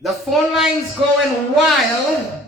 The phone line's going wild,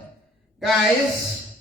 guys.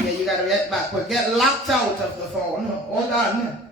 Yeah, you gotta get back. We'll get locked out of the phone. Hold on.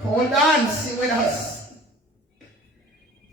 Hold on. Stay with us.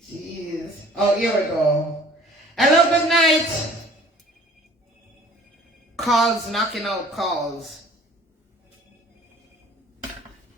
Jeez. Oh, here we go. Hello, good night. Calls, knocking out calls. Oh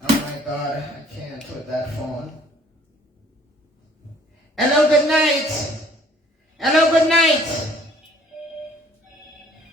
my God, I can't with that phone. Hello, good night. Hello, good night.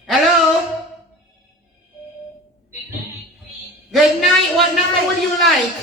Hello? Good night, Queen. Good night. What number would you like?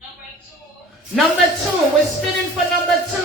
Number 2. Number 2. We're spinning for number 2.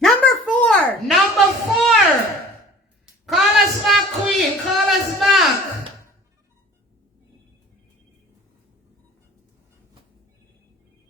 Number 4. Number 4. Call us back, Queen. Call us back.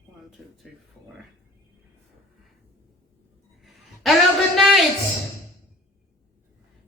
One, two, three, 4. Hello, good night.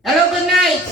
Hello, good night.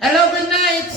Hello, good night.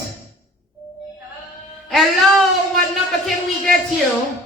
Hello, what number can we get you?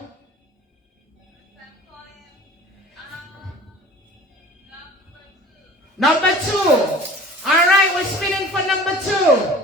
Number 2. All right, we're spinning for number 2.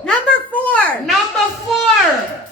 Number 4. Number 4.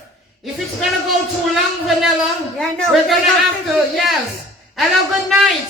If it's gonna go too long, Vanilla, Yeah, I know. we're gonna have to. Yes. Hello, good night.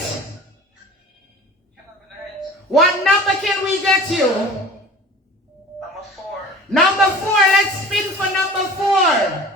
What number can we get you? Number 4. Number 4. Let's spin for number 4.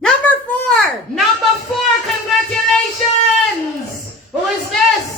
Number 4. Number 4. Congratulations. Who is this?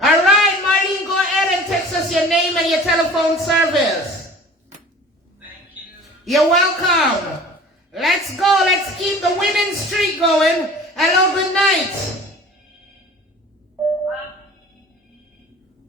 All right, Marlene, go ahead and text us your name and your telephone service. Thank you. You're welcome. Let's go. Let's keep the winning streak going. Hello, good night.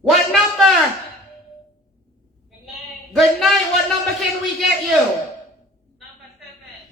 What number? Good night. Good night. What number can we get you? Number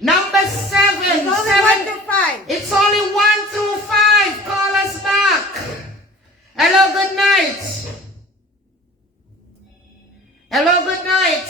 7. Number 7. It's only 1 through 5. It's only 1 through 5. Call us back. Hello, good night. Hello, good night.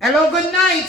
Hello, good night.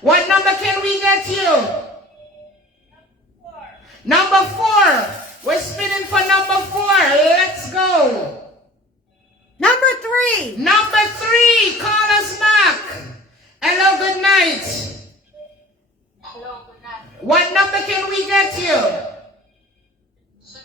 What number can we get you? Number 4. We're spinning for number 4. Let's go. Number 3. Number 3. Call us back. Hello, good night. Hello, good night. What number can we get you? 3.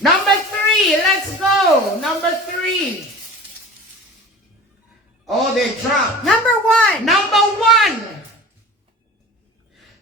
Number 3. Let's go. Number 3. Oh, they dropped. Number 1. Number 1.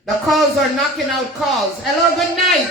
The calls are knocking out calls. Hello, good night.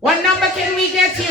What number can we get you?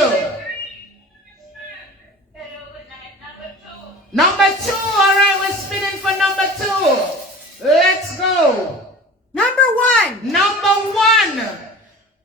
Hello, good night. Number 2. Number 2. All right, we're spinning for number 2. Let's go. Number 1. Number 1.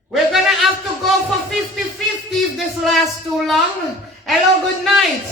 We're going to have to go for 50-50 if this lasts too long. Hello, good night.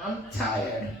I'm tired.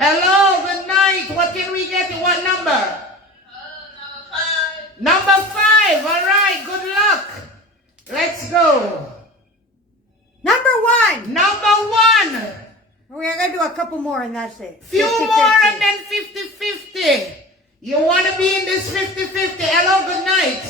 Hello, good night. What can we get? What number? Number 5. Number 5. All right, good luck. Let's go. one. Number one. We're going to do a couple more and that's it. Few 50-50. more and then 50-50. You want to be in this 50-50. Hello, good night.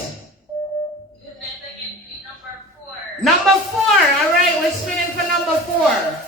Number 4. All right, we're spinning for number 4.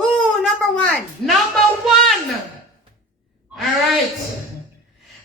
Ooh, number 1. Number 1. All right.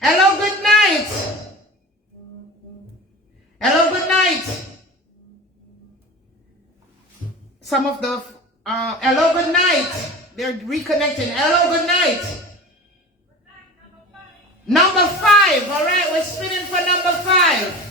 Hello, good night. Hello, good night. Some of the, hello, good night. They're reconnecting. Hello, good night. Number 5. All right, we're spinning for number 5.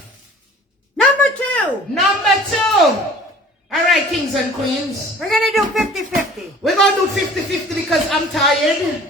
Number 2. Number 2. All right, kings and queens. We're going to do 50-50. We're going to do 50-50 because I'm tired.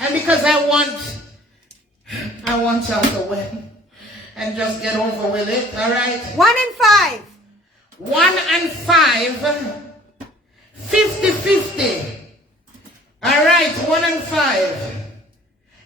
And because I want y'all to win. And just get over with it, all right? 1 and 5. 1 and 5. 50-50. All right, 1 and 5.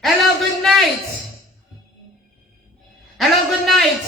Hello, good night. Hello, good night.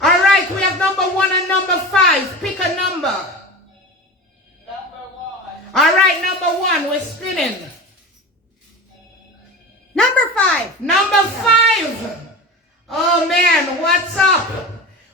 All right, we have number 1 and number 5. Pick a number. Number 1. All right, number 1, we're spinning. Number 5. Number 5. Oh, man, what's up?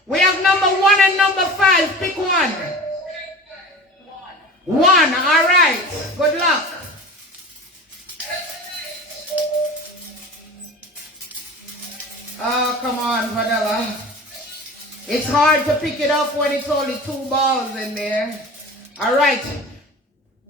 We have number 1 and number 5. Pick one. 1. All right. Good luck. Oh, come on, Vanilla. It's hard to pick it up when it's only 2 balls in there. All right.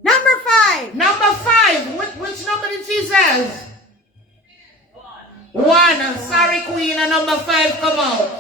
Number 5. Number 5. Which number did she say? 1. 1. Sorry, Queen. And number 5 come out.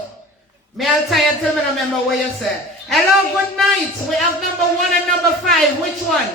May I tell you, tell me remember what you said. Hello, good night. We have number 1 and number 5. Which one?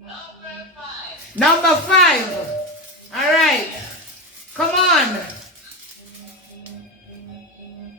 Number 5. Number 5. All right. Come on.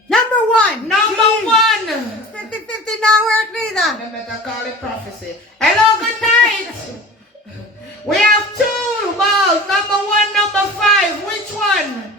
Number 1. Number 1. 50-50 not work neither. I better call it prophecy. Hello, good night. We have 2 balls. Number 1, number 5. Which one?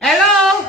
Hello?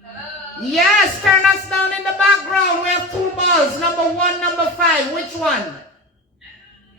Hello. Yes, turn us down in the background. We have 2 balls. Number 1, number 5. Which one?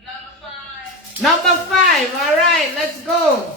Number 5. Number 5. All right, let's go.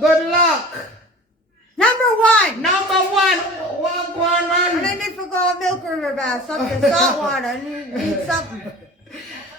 Good luck. Number 1. Number 1. One, And I need to go on Milk River bath. Something, salt water. I need something.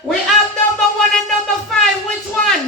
We have number 1 and number 5. Which one?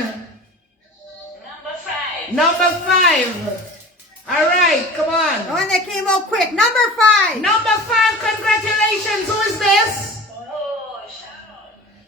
Number 5. Number 5. All right, come on. The one that came out quick. Number 5. Number 5, congratulations. Who is this? Oh,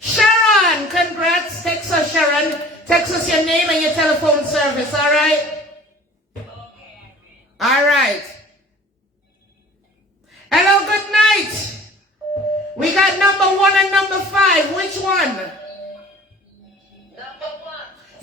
Sharon. Sharon, congrats. Text us, Sharon. Text us your name and your telephone service, all right? Okay. All right. Hello, good night. We got number 1 and number 5. Which one? Number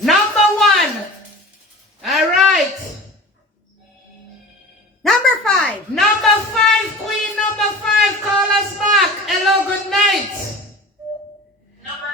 1. Number 1. All right. Number 5. Number 5, Queen number 5, call us back. Hello, good night. Number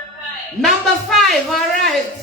5. Number 5, all right.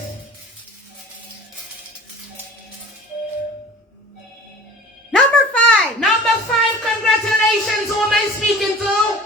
Number 5. Number 5, congratulations. Who am I speaking to?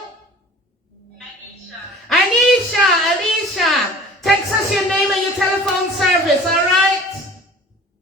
Alicia. Text us your name and your telephone service, all right?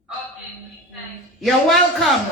Okay, thanks. You're welcome.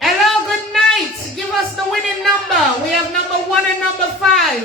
Hello, good night. Give us the winning number. We have number 1 and number 5.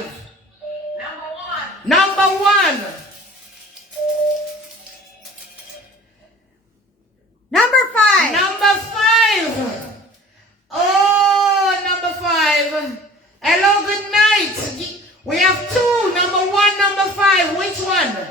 Number 1. Number 1. Number 5. Number 5. Oh, number 5. Hello, good night. We have 2. Number 1, number 5. Which one?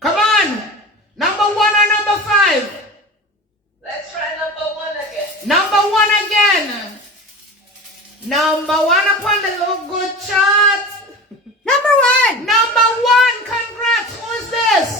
Come on. Number 1 or number 5? Let's try number 1 again. Number 1 again. Number 1 upon the look good chart. Number 1. Number 1. Congrats. Who is this?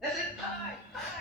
This is Pie.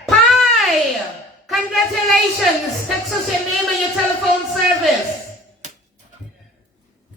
Pie. Congratulations. Text us your name and your telephone service.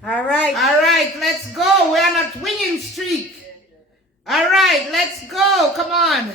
All right. All right, let's go. We're on a winning streak. All right, let's go. Come on.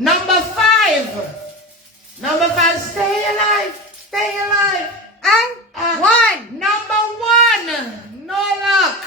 Number 5. Number 5, stay alive. Stay alive. And 1. Number 1, no luck.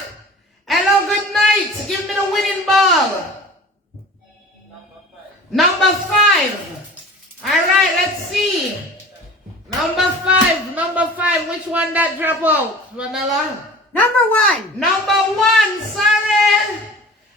Hello, good night. Give me the winning ball. Number 5. All right, let's see. Number 5. Which one that drop out? Vanilla? Number 1. Number 1. Sorry.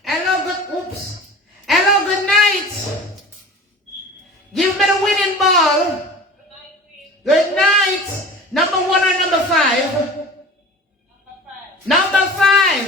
Hello, good night. Give me the winning ball. Good night. Number 1 or number 5? Number 5.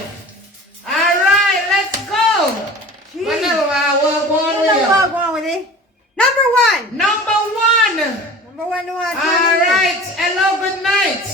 All right, let's go. Jeez. Vanilla, we'll go on Number with 1, with it. Number 1. Number 1. Number 1, no one. All right. Hello, good night.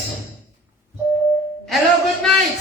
Hello, good night.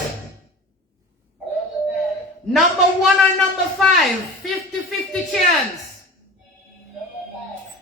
Number 1 or number 5? 50-50 chance.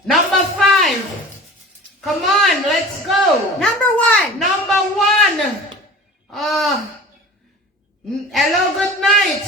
Number 5. Come on, let's go. Number 1. Number 1. Hello, good night.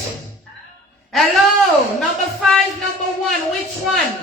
Hello. Number 5, number 1. Which one?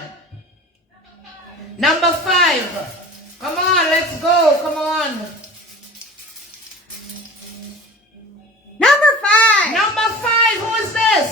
Number 5. Come on, let's go. Come on. Number 5. Number 5, who is this?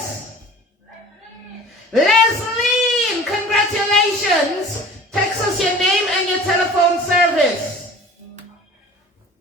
Leslie, congratulations. Text us your name and your telephone service.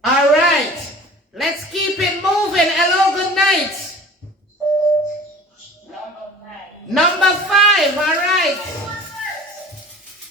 All right, let's keep it moving. Hello, good night. Number 5, all right.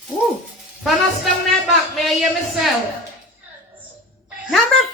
Ooh, Panos down there back, may I hear myself? Number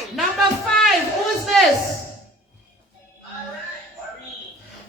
5. Number 5, who is this?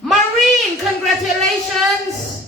Marine, congratulations.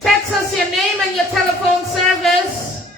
Text us your name and your telephone service.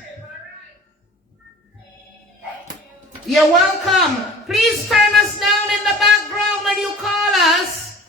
You're welcome. Please turn us down in the background when you call us.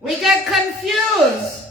We get confused.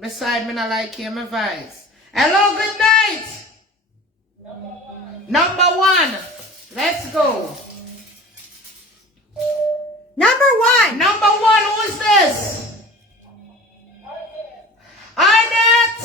Beside me, I like hear my voice. Hello, good night. Number 1. Let's go. Number 1. Number 1, who is this? Arnett.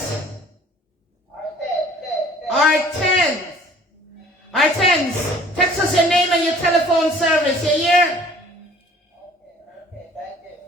Artens. Text us your name and your telephone service. You hear?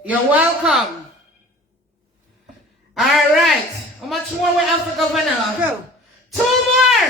You're welcome. All right. How much more with Africa Vanilla? 2 more.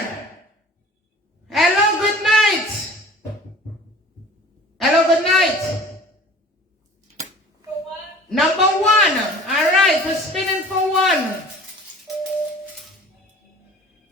Hello, good night. Hello, good night. Number 1. All right, we're spinning for 1.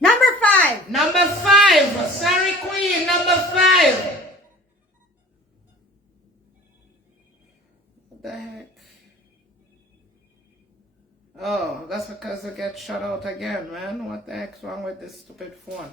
Number 5. Number 5. Sorry, Queen. Number 5. What the heck? Oh, that's because I get shut out again, man. What the heck's wrong with this stupid phone?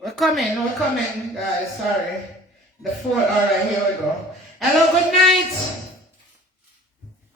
We're coming, guys. Sorry. The 4th. All right, here we go. Hello, good night.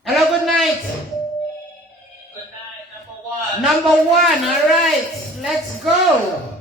Hello, good night. Good night, number 1. Number 1. All right, let's go.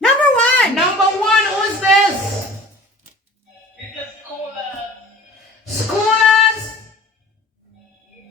Number 1. Number 1. Who's this? This is Schoolers. Schoolers.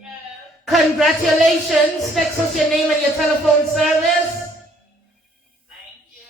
Yes. Congratulations. Text us your name and your telephone service.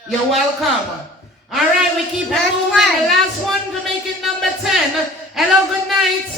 You're welcome. All right, we keep it moving. The last one to make it number 10. Hello, good night.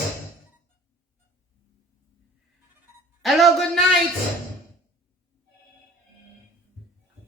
Hello, good night.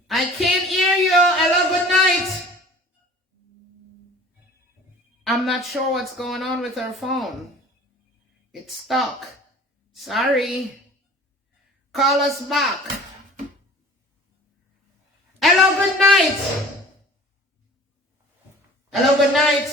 I can't hear you. Hello, good night. I'm not sure what's going on with our phone. It's stuck. Sorry. Call us back. Hello, good night. Hello, good night.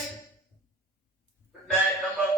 Good night, number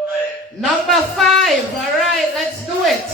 5. Number 5. All right, let's do it.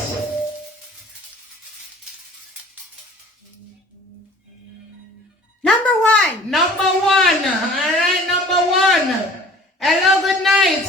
Number 1. Number 1. All right, number 1. Hello, good night.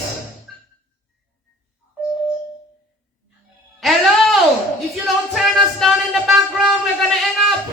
Hello. If you don't turn us down in the background, we're going to hang up.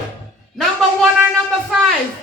Number 1 or number 5?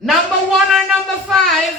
Number 1 or number 5?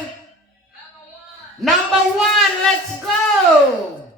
Number 1. Number 1, let's go.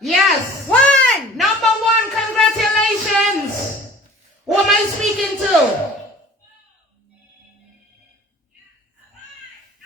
Yes. 1. Number 1, congratulations. Who am I speaking to?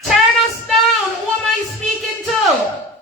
Turn us down. Who am I speaking to?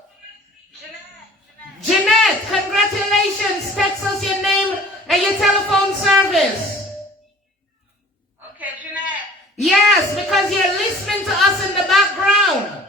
Jeanette, congratulations. Text us your name and your telephone service. Okay, Jeanette. Yes, because you're listening to us in the background.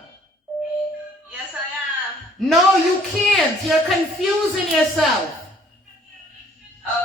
Yes, I am. No, you can't. You're confusing yourself.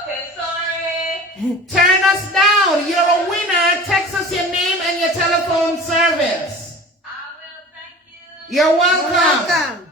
Okay, sorry. Turn us down. You're a winner. Text us your name and your telephone service. I will, thank you. You're welcome. Welcome.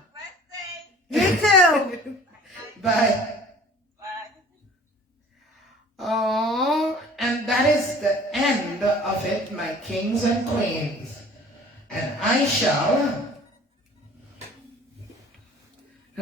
Wednesday. You too. Bye. Bye. Oh, and that is the end of it, my kings and queens. And I shall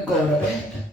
go to bed.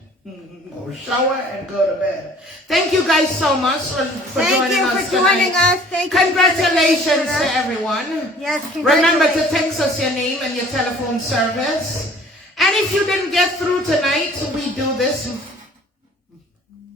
Go shower and go to bed. Thank you guys so much for Thank joining you us for joining tonight. us. Thank you. Congratulations to everyone. Yes, Remember to congratulations. text us your name and your telephone service. And if you didn't get through tonight, we do this.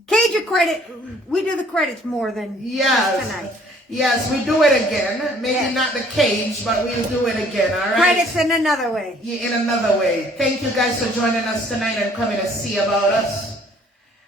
Cage your credit. We do the credits more than just tonight. Yes, we do it again. Maybe Yes. not the cage, but we'll do it again, all right? Credits in another way. Yeah, in another way. Thank you guys for joining us tonight and coming to see about us.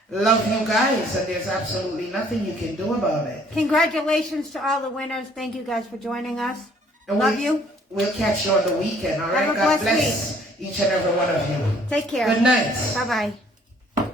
Love you guys, and there's absolutely nothing you can do about it. Congratulations to all the winners. Thank you guys for joining us. And Love you. We'll catch you on the weekend, all right? Have a God blessed bless each and every one of you. Take care. Good night. Bye-bye.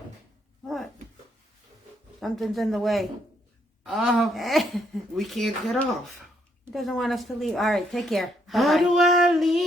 What? Something's in the way. Oh, He we can't get off. doesn't want us to leave. All right, take care. How Bye-bye. do I leave?